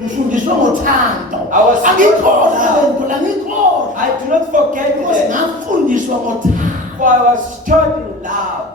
Ngifundiswa ngothando. I was Angikhohlwa lento la, ngikhohlwa. I do not forget Because that. ngafundiswa ngothando. For I was taught in love.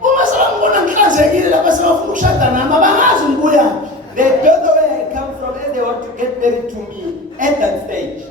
Uma sebangibona ngihlanzekile lapha sebafuna ukushada nami abangazi ngibuyaphi. They don't know where I come from and they want to get married to me at that stage.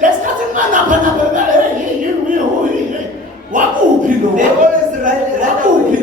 Lesikhathi nginganapha wakuphi lo? They always run away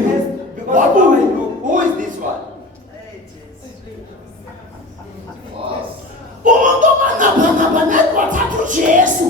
because of how I look. Who is this one? Umuntu omanapha netwathatha uJesu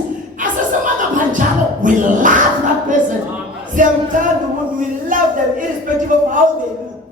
asesemanapha njalo, we love that person. Siyamthanda umuntu, we love them irrespective of how they look.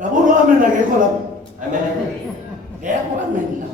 Yabona amena ngekho lapho. Amen. Yebo amena.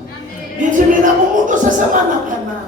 Ngithi mina umuntu osesemanapha.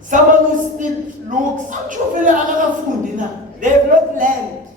Someone who still looks, Akusho vele akakafundi na. they have not learned.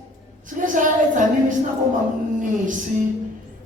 Sike saya eTzaneen sinabomamnisi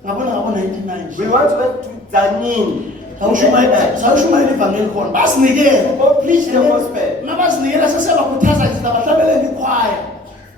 ngabona 99. We want to go to Tzaneen. Sawushumayela ivangeli khona. Basinikela. Go preach the gospel. Mabasinikela sesebakhuthaza ukuthi abahlabelele ikhwaya.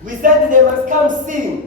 We said they must come sing.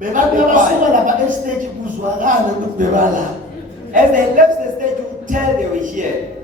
Bebathi abasuka lapha estage kuzwakala ukuthi bebala. As they left the stage, you could tell they were here.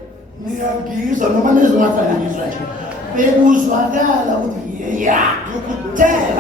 Ngiyangizwa noma nezongafanekiswa nje. Bekuzwakala ukuthi yeah. You could tell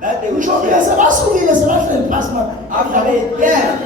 that they were Usho here. sebasukile sebahleli phansi After they left,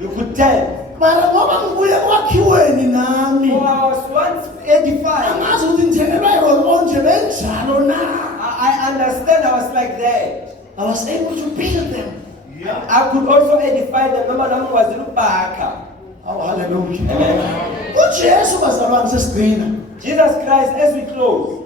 you could tell. Mara ngoba ngibuye kwakhiweni nami. For I was once edified. Angazi ukuthi ngithengelwa i-roll on nje benjalo na. I understand I was like that. I was able to build them. I could also edify them. Mama nami was lubhaka. Oh, hallelujah. Amen. uJesu bazalwane sesigcina. Jesus Christ, as we close,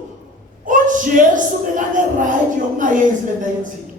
uJesu bekane right yokungayenzi lento ayenzile.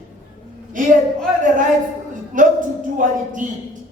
he had all the rights not to do what he did.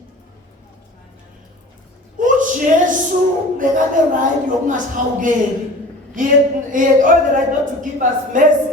uJesu bekane right yokungasihawukeli. He had all the right not to give us mercy.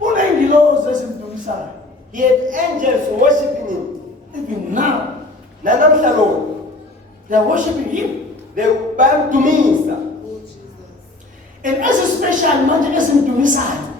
Unengilozi ezimdumisayo. He had angels worshiping him. Even now, Nanamhla lo, they are worshiping him. they bayamdumisa. And as a special manje esimdumisayo.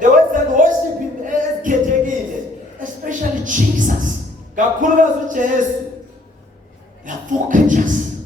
The ones that worship him ezikhethekile, Especially Jesus. kakhulukazi uJesu. They are four creatures.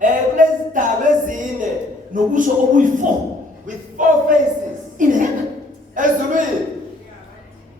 Kulezidalwa ezine Nobuso obuyi-4 with 4 faces in heaven. ezulwini.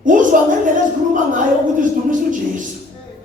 Uzwa ngendlela ezikhuluma ngayo ukuthi sidumisa uJesu.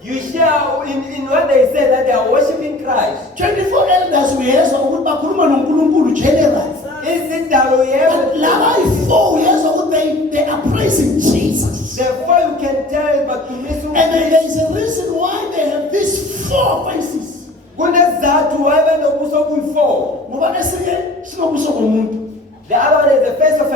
You share in what they say that they are worshiping Christ. 24 elders uyezwa ukuthi bakhuluma noNkulunkulu general. Izidalwa yebo. But laba yi-4 uyezwa ukuthi they are praising Jesus. Therefore you can tell badumisa And there is a reason why they have these 4 faces. kunesizathu why benobuso obuyi-4. Ngoba esinye sinobuso bomuntu. The other one is the face of a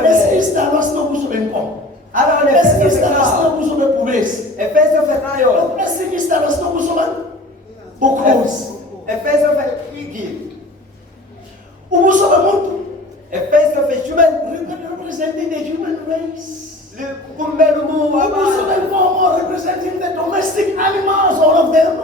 Esinye man. isidalwa sinobuso benkomo. Other one is the Esinye face of a isidalwa cow. sinobuso bebhubesi. A face of a lion. Esinye isidalwa sinobuso bokhozi. A face of an eagle. Ubuso bomuntu A face of a human. representing the human race. Kumele umuntu Ubuso benkomo representing the domestic animals, all of them.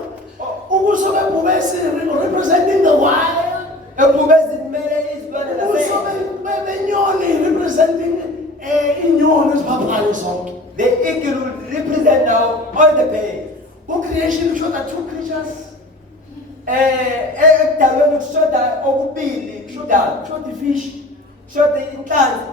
Ubuso bebhubesi representing the wild. ebhubezi kumele izilwane Ubuso zasendle. benyoni representing inyoni eziphaphayo zonke. The eagle will represent now all the birds. Creation show that 2 creatures. Ekudalweni kushoda okubili kushoda. Show the fish. Kushoda inhlanzi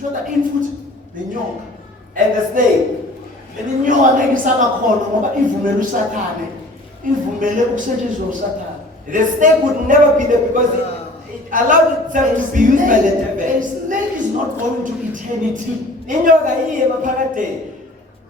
Show the infoot. The nyoka. and the snake. Inyoka ngeke isaba khona ngoba ivumela uSathane. Ivumele ukusetshenziswa uSathane. The snake would never be there because it allowed itself to be used by the A devil. snake is not going to eternity. Inyoka iye emaphakadeni.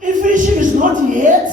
A fish is not yet.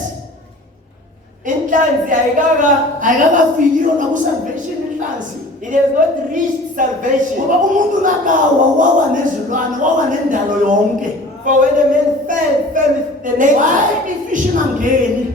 Inhlanzi ayikaka. Ayikafiki yona ku-salvation inhlanzi. It has not reached salvation. Ngoba umuntu nakawa wawa nezilwane, wawa nendalo yonke. For when the man fell with the nature. Why ifish ingangeni?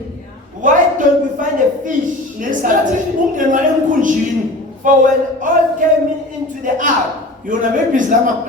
Why don't we find a fish? Ngesikhathi ungenwa emkhunjini. For when all came into the ark, Yona bebhizi lama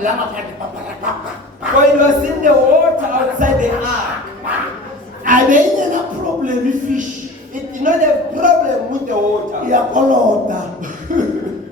for it was in the water outside the ark. abeyinena problem ifish. It did not have problem with the water. Iyakolota.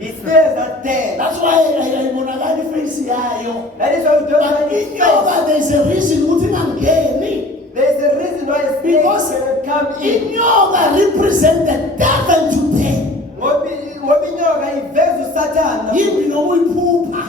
It stays that there. That's why ayibonakala iface yayo. That is why we don't But find it. inyoka there is a reason ukuthi ingangeni. There is a reason why a snake Because cannot come in. inyoka represent the devil today. Ngoba inyoka iveza uSathana. Yimbi noma uyiphupha.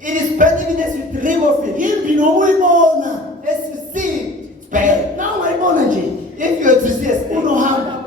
It is bad even as you dream of it. Yimbi noma uyibona. As you see it, it's bad. Na ungayibona nje. If you are to see a snake, Unohamba.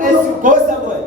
as you go somewhere,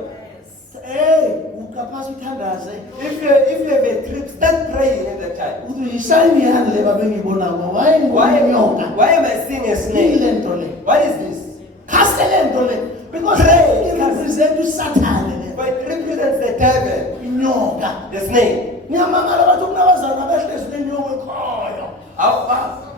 Hey, ukaphasa uthandaze. if you have a trip, start praying at that time. Uthi yisayini yani le babengibonako. Why ngibona Why am I seeing a Yini snake? lento le? What is this? Khase lento le. Because Pray. it represent uSathane le. But it represents the devil, Inyoka. the snake. Ngiyamangala bathi umnakazana abehlezi nenyoka ekhoyo. How-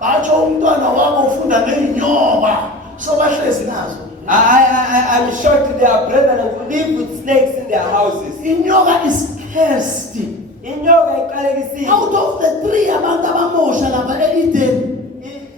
Batsho umntwana wabo ufunda ney'nyoka. So bahlezi nazo. I'm shocked there are brethren who live with snakes in their houses. Inyoka is cursed. Inyoka iqalekisile. Out of the three abantu abamosha lapha e-Eden,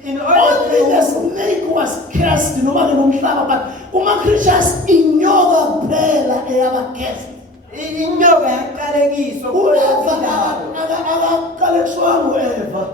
In only the order snake was cursed noma nomhlaba, but uma creatures inyoka kuphela eyaba cursed. inyoka yaqalekiswa Ueva kulezindawo. akakalekiswanga u-Eva.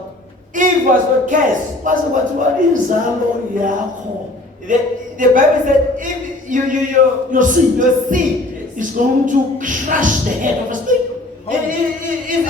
Eve was not cursed. Kwaze kwathiwa inzalo yakho, The Bible said if your seed, your seed is going to crush the head of a snake.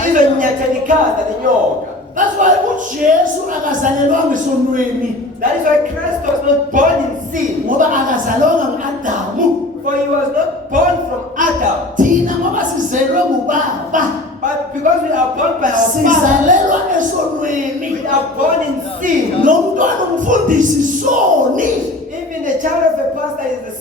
izonyathelikaza lenyoka. That's why uJesu akazalelwanga esonweni, That is why Christ was not born in sin. ngoba akazalwanga ngu-Adamu. For he was not born from Adam. Thina ngoba sizelwe ngubaba, But because we are born by our father, sizalelwa we esonweni. are born in sin. Lo mntwana umfundisi soni. Even the child of a pastor is a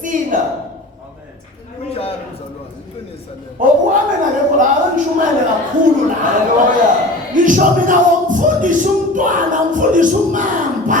sinner. Kunjalo uzalwane, iqiniso lelo. Okuhambe ngakho la angishumayele kakhulu la. Hallelujah. Ngisho mina womfundisi umntwana, umfundisi umamba.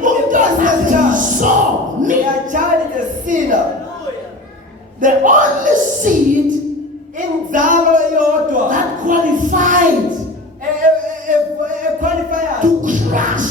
Umntwana soni. Their child is a sinner. The only seed Inzalo eyodwa. that qualified A qualifier. to crush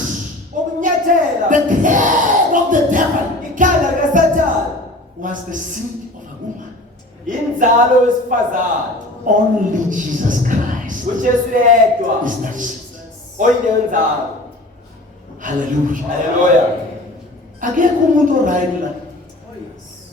Ukunyathela. the head of the devil Ikhanda likaSathane. was the seed of a woman. Inzalo wesifazane. Only Jesus Christ uJesu yedwa is that seed. oyileyo nzalo. Hallelujah. Hallelujah. Akekho umuntu oright la.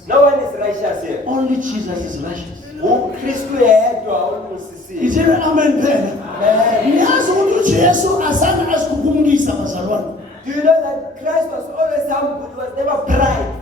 No one is righteous here. Only Jesus is righteous. uKristu yedwa olungisisiwe. Ithini amen phela. Amen. Niyazi ukuthi uJesu azange asikuphumulisa bazalwane. Do you know that Christ was always humble, he was never pride.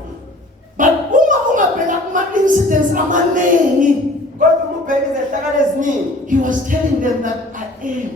But ungabheka kuma-incidents amaningi, Kodwa uma ubheka izehlakalo eziningi, he was telling them that I am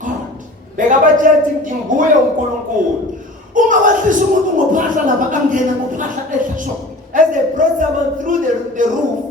God. bekabatshela ukuthi nginguye uNkulunkulu. Uma bahlisa umuntu ngophahla lapha angena ngophahla ehla so. As they brought someone through the roof,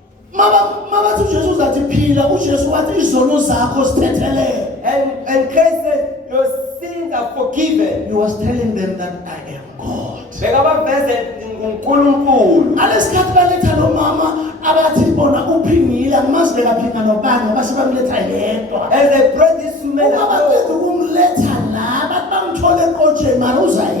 Mabathi uJesu uzathi phila, uJesu wathi izono zakho sithethelele. and Christ said, your sins are forgiven. He was telling them that I am God. Bekabaveza nguNkulunkulu. Alesikhathi baletha lo mama abathi bona uphingile, angimazi bekaphinga nobani ngoba sebamletha yedwa. As they brought this woman Uma baqeda ukumletha la, bathi bangithole eqotsheni mara uza who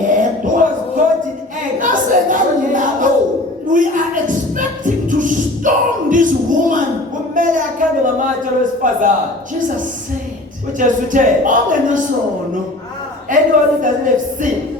yedwa. was caught in egg, We are expecting to stone this woman. kumele akhandwe ngamatshe lwesifazane. Jesus said, uJesu uthe, ongenasono. anyone who doesn't have sin,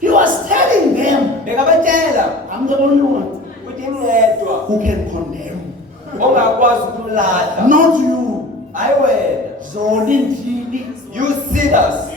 He was telling them, bekabatshela I'm the only one ukuthi ingedwa who can condemn. ongakwazi ukumlahla. Not you. Hayi wena. Zoni ndini. You sinners.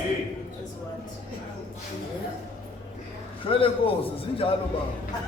Shwele Nkosi, zinjalo baba.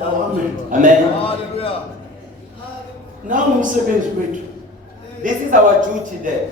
Amen. Hallelujah. Now umsebenzi wethu This is our duty there.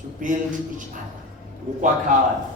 to build each other. Ukwakhana.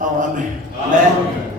Amen. Amen.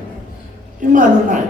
Imali unayo.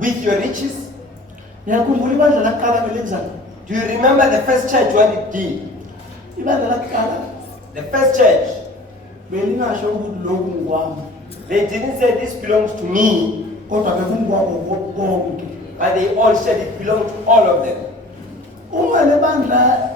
With your riches, Ngiyakhumbula ibandla laqala belenzani. do you remember the first church what it did? Ibandla laqala The first church, belingasho ukuthi lokhu ngokwami. they didn't say this belongs to me, Kodwa bekungokwabo konke. but they all said it belonged to all of them. Uma lebandla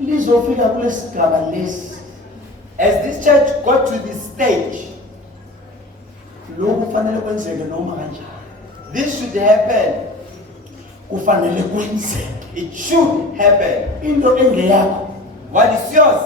lizofika kulesigaba lesi, As this church got to this stage, lokhu kufanele kwenzeke noma kanjani. this should happen. Kufanele kwenzeke. It should happen. Into engeyakho What is yours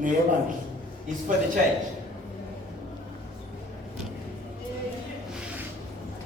ngeyebandla. is for the church.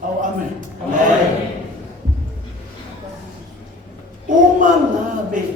Amen. Amen. Uma ngabe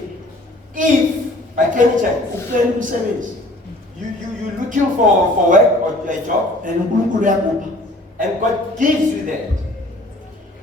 If, by any chance, ucela umsebenzi you're looking for work or a job, and uNkulunkulu uyakupha, and God gives you that,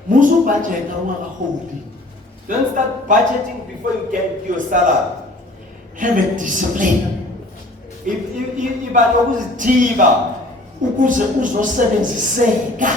musu budget ungakaholi. don't start budgeting before you get your salary. Have a discipline Iba nokuzithiba, ukuze uzosebenziseka.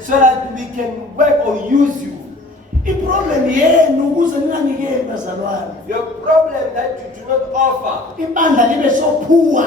so that we can work or use you. Iproblem yenu ukuze ninganikeli bazalwane. Your problem that you do not offer, Ibandla libe sophuwa.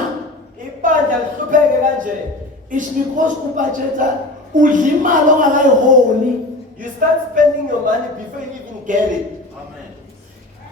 ibandla lihlupheke kanje. It's because ubudgeta udla imali ongakayiholi. You start spending your money before you even get it.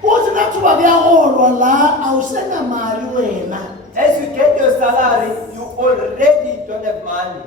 Uthi nathuba kuyaholwa la awusenamali wena. As you get your salary, you already don't have money.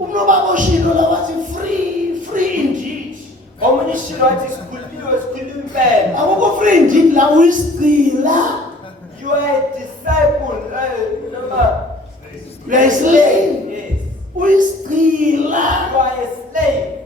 Umnobaba oshilo la wathi free indeed. Omunye ishilo wathi sikhululiwe impela. Akukho free indeed la uyisicila. You are a disciple, remember? You are a slave. Yes. Uyisicila. You are a slave.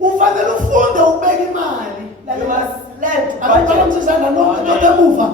Ufanele ufunde ubeka imali. You must learn to Akukho budget. msizana nokho emuva.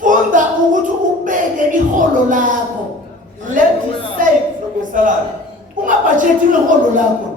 Funda ukuthi ubeke iholo lakho. Learn to save from your salary. Ungabudgeti iholo lakho.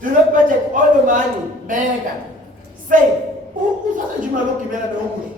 Do not budget all your money. Beka. Save. Uthathe nje imali ogibela nokudla.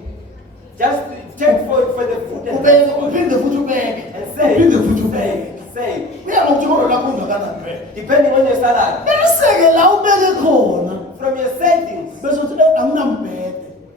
Just take for the food and Ubeke uphinde futhi ubeke. and save. Uphinde futhi ubeke. Save. Kuya ngokuthi iholo lakho ungakanani phela. Depending on your salary. Bese-ke la ubeke khona. From your savings. Bese uthi anginambhede.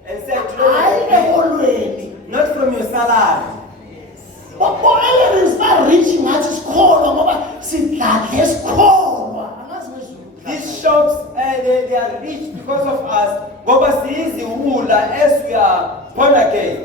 And say, Hayi eholweni. not from your salary. Boele rich ngathi sikholwa ngoba sidladle sikholwa. Angazi ngezulu. These shops, they are rich because of us. Ngoba siyiziwula as we are born again.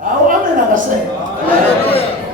Hawu amen akaseke.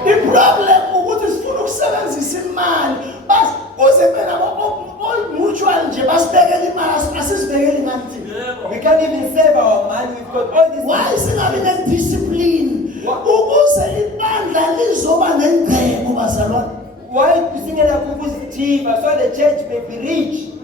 I-problem ukuthi sifuna ukusebenzisa imali. Bas kuze phela all mutual nje basibekele imali asizibekele imali thina. We can't even save our money. We've got all this. Why singabi ne-discipline? Ukuze ibandla lizoba nengcebo bazalwane. Why kusingela kukuzithiba so the church may be rich?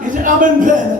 Ithi amen phela.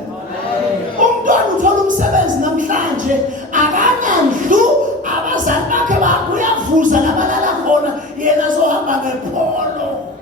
Umntwana uthola umsebenzi namhlanje akanandlu abazali bakhe bakuyavuza labalala khona yena zohamba ngepholo.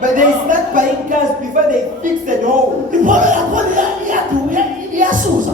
But they start buying cars before they fix the home. Ipholo yakhona iyaduka iyasuza.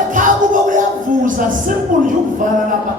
Ekhaya kube kuyavuza simple nje ukuvala lapha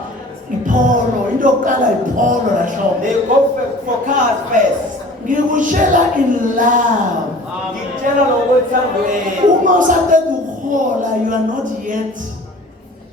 ipholo into yokuqala ipholo la hlobo. They go for cars first. Ngikushela in love. Ngitshela ngokwethandweni. Uma usaqeda ukuhola you are not yet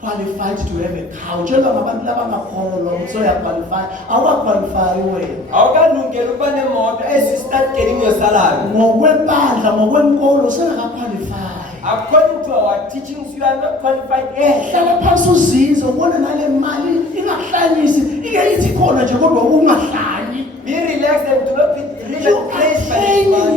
qualified to have a car. Utshelwa ngabantu labangakholwa ukuthi uyaqualify. Awuqualify wena. Awukalungeli ukuba nemoto as you start getting your salary. Ngokwebandla ngokwenkolo sengakaqualify. According to our teachings, you are not qualified yet. Hlala phansi uzize ubone nale mali ingahlanyisi ike ithi khona nje kodwa ungahlanyi. Be relaxed and do not be really You are praised by training this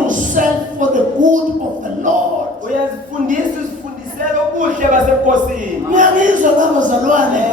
yourself for the good of the Lord. uyazifundisa uzifundisela ubuhle basenkosini. Ngiyabizwa ngabazalwane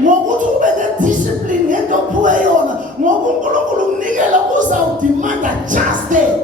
ngokuthi ube ne-discipline ngento ophiwe yona ngoba uNkulunkulu ukunikela uzawudimanda justice.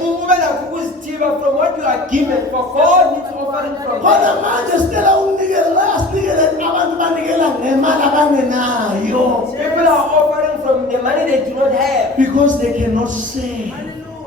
Ube nakho ukuzithiba from what you are given, for God needs offering from Khona them. manje sicela unikele la sinikele abantu banikela ngemali abangenayo. People are offering from the money they do not have. Because they cannot say.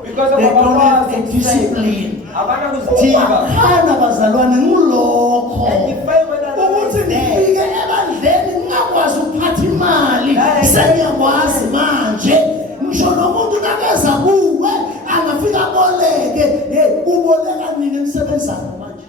Because of They don't have our a discipline. Abana kuzidiba. Ubakhana bazalwane ngulokho. And if I went Ukuthi ngifike ebandleni ngingakwazi ukuphatha imali. Sengiyakwazi manje. Ngisho nomuntu nakeza kuwe angafika aboleke. Hey, uboleka nini emsebenzini manje?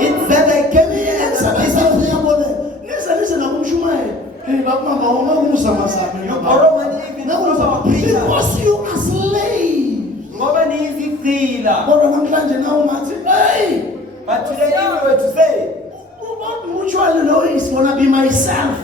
it's that I came here and Emsebenzini uyaboleka. Listen nakumshumayela. Hey, baba ungakuza masapho. you borrow money even from our preacher. Because you are slaves. Ngoba niyizigcila. Kodwa namhlanje nawe umathi, hey, But today if you were to say, mutual law is gonna be myself.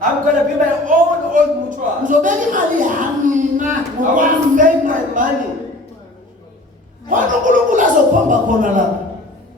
I'm gonna be my own old mutual. Ngizobeka imali yami na I will ngokwami. save my money. Kodwa uNkulunkulu azokhomba khona la.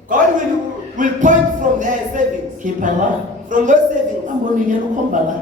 God will point from their savings. Khipha la. From those savings. Ambonike ukhomba la.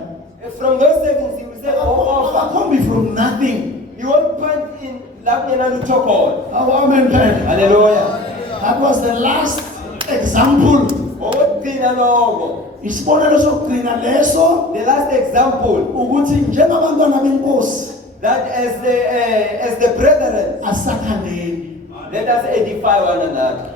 From those savings he will say, oh, offer. Akhombi from nothing. You won't point in Lapnena Lutokon. Amen. Hallelujah. That was the last example. Okugcina logo. Isibonelo sokugcina leso The last example ukuthi njengabantwana benkosi that as the brethren, asakhaneni. let us edify one another.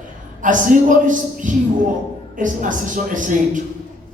Asikho isiphiwo esingasiso esethu.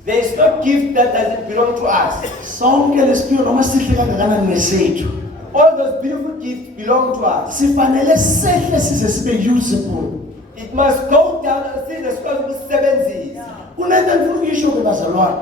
There is no gift that doesn't belong to us. Sonke lesiphiwo noma sihle kangakanani nesethu. All those beautiful gifts belong to us. Sifanele sehle size sibe usable. It must go down and see the score of 70s. Kunento ngifuna ukuyisho ke bazalwane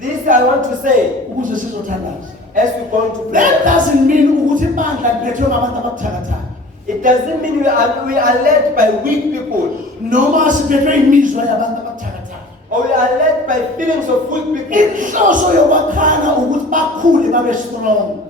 This I want to say ukuze sizothandaza. as we go into That prayer. doesn't mean ukuthi ibandla lilethwe ngabantu ababuthakathaka. It doesn't mean we are led by weak people Noma siphethwe imizwa yabantu ababuthakathaka. or we are led by feelings of weak people. Inhloso yokwakhana ukuthi bakhule babe strong.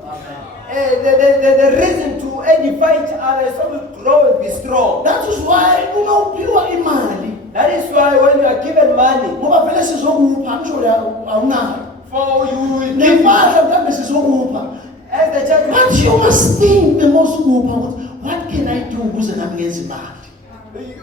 The reason to edify each other is so we grow and be strong. That is why uma uphiwa imali That is why when you are given money, ngoba vele sizokupha ngisho le awunayo. for you will give Nempahla mhlawumbe sizokupha. as the church. But you must think the most ukuthi what can I do ukuze nami ngenze imali?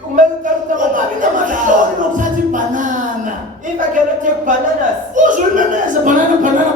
Ungabi namahloni nokuthatha ibhanana. If I cannot take bananas, Uzuyimemeze banana. selling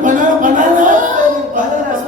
bananas.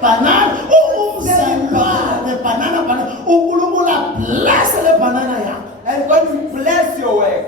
Banana. Umzalwane banana. uNkulunkulu bless le banana yakho. And God will bless your work.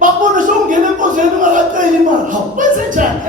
Babona songena enkonzweni ungakaceli imali. Wenze njani?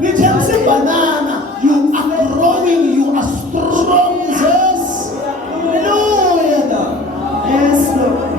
Ngithengisa banana. You are growing, you are strong. Jesus. Hallelujah. Yes, Lord.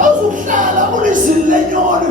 Awuzuhlala ulizini lenyoni.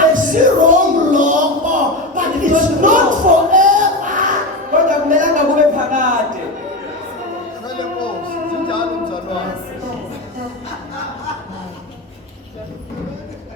I see wrong law, but it's not forever. Kodwa akumelanga kube phakade. Vele Nkosi, sinjalo mzalwane.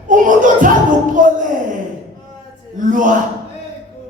Umuntu othanda ukuxolelwa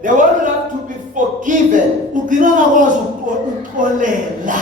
The one who have to be forgiven, ugcina ngakwazi ukuxolela.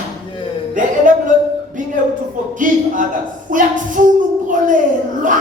they end up not being able to forgive others. Uyakufuna ukuxolelwa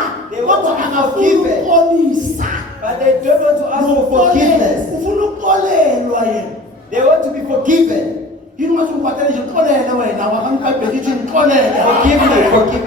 kodwa akafuna ukuxolisa. But they don't want to ask for forgiveness. Ufuna ukuxolelwa yena. They want to be forgiven. Yini ngathi ukwatele nje uxolele wena wakamqabheli ithi ngixolele. Forgive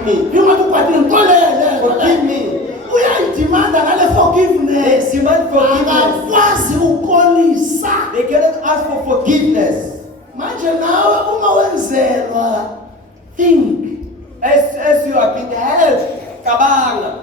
me. Yini ngathi ukwatele ngixolele. Forgive me. Uyayidimanda ngale forgiveness. They demand forgiveness. Akakwazi ukuxolisa. They cannot ask for forgiveness. Manje nawe uma wenzelwa think As you are being held, kabanga.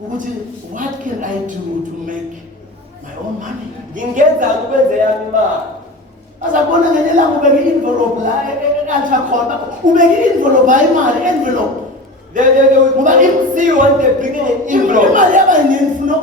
ukuthi what can I do to make my own money? Ngingenza ukwenze yami imali. Azabona ngenye langa ubeke envelope la ekanhla khona. Ubeke envelope hayi imali envelope. They would see when they're bringing an envelope. Imali yabayini ufuna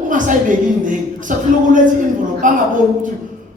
ungasayibeki iningi. Kusafuna ukuletha envelope bangaboni ukuthi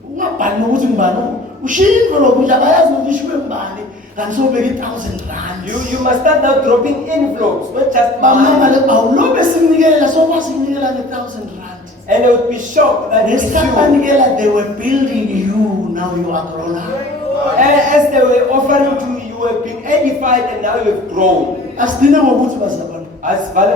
ungabhali ukuthi ngibani. Ushiya envelope nje abayazi ukuthi ishiwe ngibani. Kanti sobeka 1,000 rand. You must start now dropping envelopes, not just Bamama money. le awulobe simnikela sokwazi ukunikela le 1,000 rand. And they would be shocked that it's Nesikhathi you. banikela they were building you, now you are grown up. As they were offering to you, you have been edified and now you have grown. Asidine ngokuthi bazalwane Asivale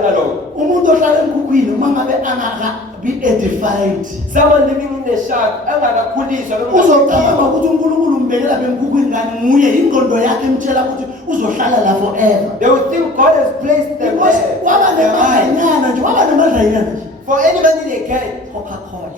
ngalokho. Umuntu ohlala emkhukhwini uma ngabe be edified. Someone living in the shack angakakhuliswa Uzocabanga ukuthi uNkulunkulu umbekela lapha emkhukhwini ngani nguye ingqondo yakhe imtshela ukuthi uzohlala la forever. They will think God has placed them there. Waba nemadlanyana nje, waba nemadlanyana nje. For any money they can, Coca-Cola.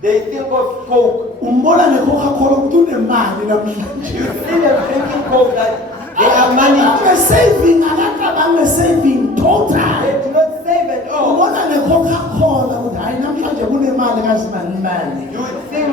they think of Coke. Umbona neCoca-Cola ukuthi unemali namhlanje. You see them drinking Coke that they have money. Saving, I'm saving total. They do not save at all. Ubona neCoca-Cola ukuthi hayi namhlanje kunemali kazimanimali. You would think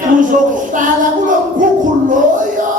Uzohlala kulomkhukhu loyo,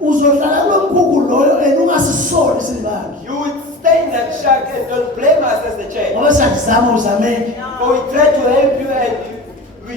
uzohlala kulomkhukhu loyo ungasisoli silibali. you would stay in that shack and don't blame us as the church. Ngoba siyazama uzameke. For we try to help you and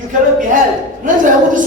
you cannot be helped. Ngenza ukuthi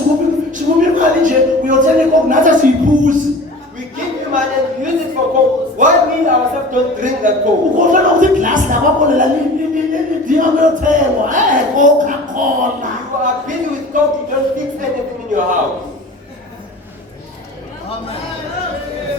sikuphi imali nje uyothenga icoke nathi siyiphuzi. We give you money and use it for Coke. Why we ourselves don't drink that Coke? Ukhohlwa ukuthi glass la kwabolela lidinga kuyothengwa. Coca-Cola. You are busy with Coke, you don't fix anything in your house.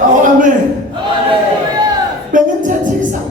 Oh, amen. Benimthethisa.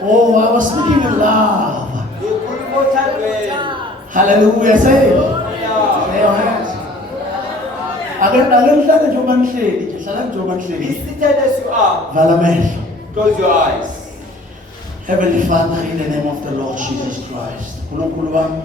Oh, I was speaking in love. You put more time when Hallelujah. Say it. Say your hands. Akenhlale njengoba nihleli nje, hlala njengoba be nihleli. seated as you are. Vala amehlo. Close your eyes. Heavenly Father, in the name of the Lord Jesus Christ. UNkulunkulu wami,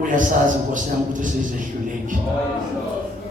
uyasazi Nkosi yami ukuthi sizehluleki.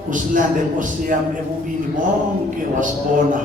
Usilande Nkosi yami ebubini bonke wasibona.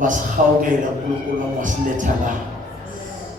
Wasihawukela uNkulunkulu wami wasiletha la.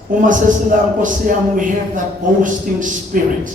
Uma sesila Nkosi yami, we have that boasting spirit.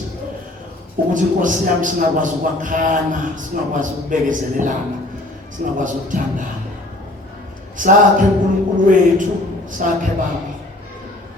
Ukuthi Nkosi yami singakwazi ukwakhana, singakwazi ukubekezelelana, singakwazi ukuthandana. Sakhe uNkulunkulu wethu, sakhe Baba.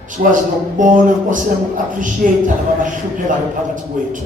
Sikwazi nokubona Nkosi yami appreciate laba abahluphekayo phakathi kwethu.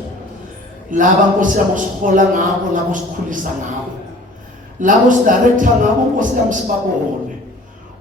Laba Nkosi yami sihola ngabo, labo sikhulisa ngabo. Labo sidirector ngabo Nkosi yami sibabone.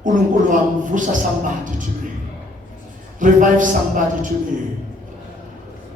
uNkulunkulu wami vusa somebody today. Revive somebody today.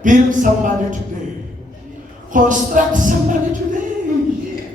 Build somebody today. Construct somebody today.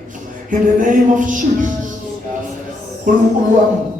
In the name of Jesus. uNkulunkulu wami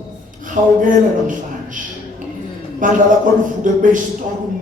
hawukela namhlanje. Bandla lakho livuke bestorm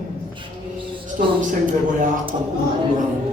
sengcebo yakho uNkulunkulu wami.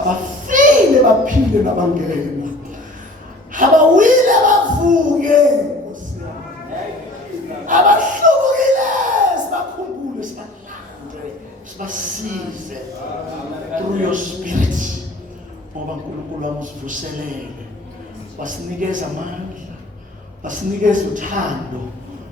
Abafile baphile nabangena. Abawile bavuke Nkosi yami. Abahlubukile sibakhumbule sibalande sibasize through your spirit. Ngoba uNkulunkulu wami usivuselele. Wasinikeza amandla. Wasinikeza uthando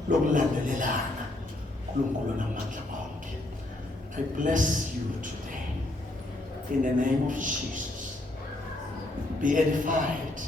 lokulandelelana. uNkulunkulu namandla wonke. I bless you today in the name of Jesus. Be edified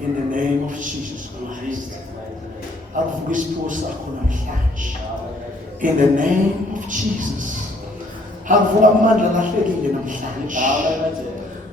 in the name of Jesus Christ. Akuvuka isipho sakho namhlanje in the name of Jesus. Akuvuka amandla lahlekile namhlanje.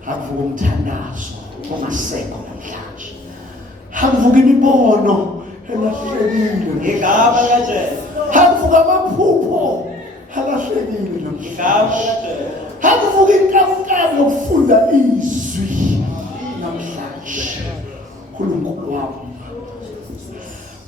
Akuvuka umthandazo ongasekho namhlanje. Akuvuka imibono elahlekile Igama kaJesu. akuvuka amaphupho alahlekile namhlanje. Igama kaJesu. Akuvuka inkavukazi yokufunda izwi namhlanje. uNkulunkulu wami,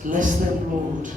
bless them Lord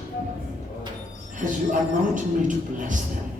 as you anoint me to bless them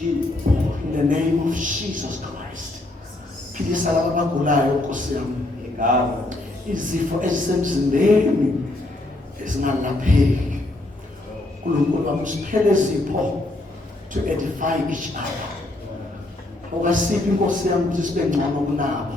in the name of Jesus Christ. Philisa laba abagulayo Nkosi yami. Igama. Izifo ezisemzimbeni ezingalapheki. uNkulunkulu wami usiphele izipho to edify each other. Okasiphi Nkosi yami ukuthi sibe ngcono kunabo.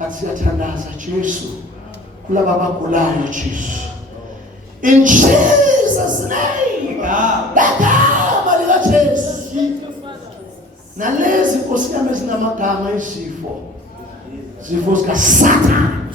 Athi siyathandaza Jesu kulaba abagulayo Jesu. In Jesus name. Bagama lika Jesu. Nalezi Nkosi yami ezinamagama izifo. Izifo zika Satan.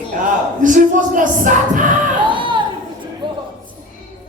Igama. Izifo zika Satan.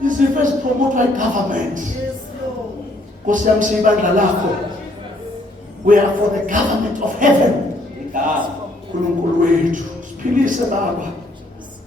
Izifo ezipromotwa government. Nkosi yami siyibandla lakho. We are for the government of heaven. Igama. uNkulunkulu wethu siphilise Baba.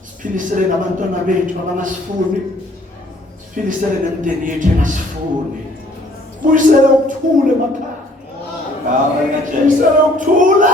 Siphilisele nabantwana bethu abangasifuni. Siphilisele nemndeni yethu engasifuni. Buyisele ukuthula emakhaya. Igama kaJesu. Buyisele ukuthula.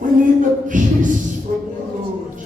We need the peace from the Lord.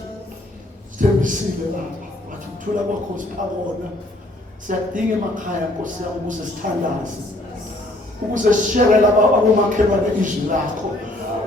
ucebisile lapha wathi ukuthula kwakho siphakona siyadinga emakhaya Nkosi yami ukuze sithandaze ukuze sishelele abomakhelwane izwi lakho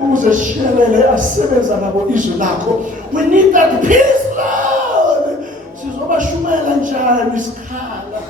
ukuze sishelele asebenza nabo izwi lakho. We need that peace, Lord. Sizobashumela njani isikhala,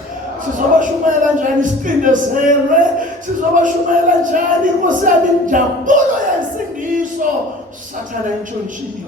sizobashumela njani isicindezelwe, sizobashumela njani Nkosi yami injabulo yensindiso sathana intshontshile.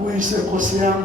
Buyise Nkosi yami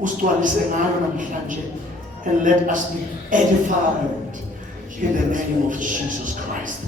usigcwalise ngayo namhlanje, and let us be edified in the name of Jesus Christ.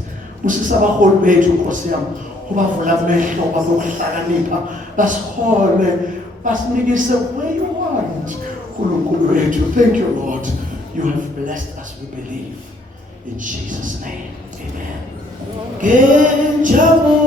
Usisabaholi bethu Nkosi yami ubavula amehlo bazokuhlakanipha basihole basinikise where you want uNkulunkulu wethu. Thank you Lord, you have blessed us, we believe in Jesus name, amen. Genjabule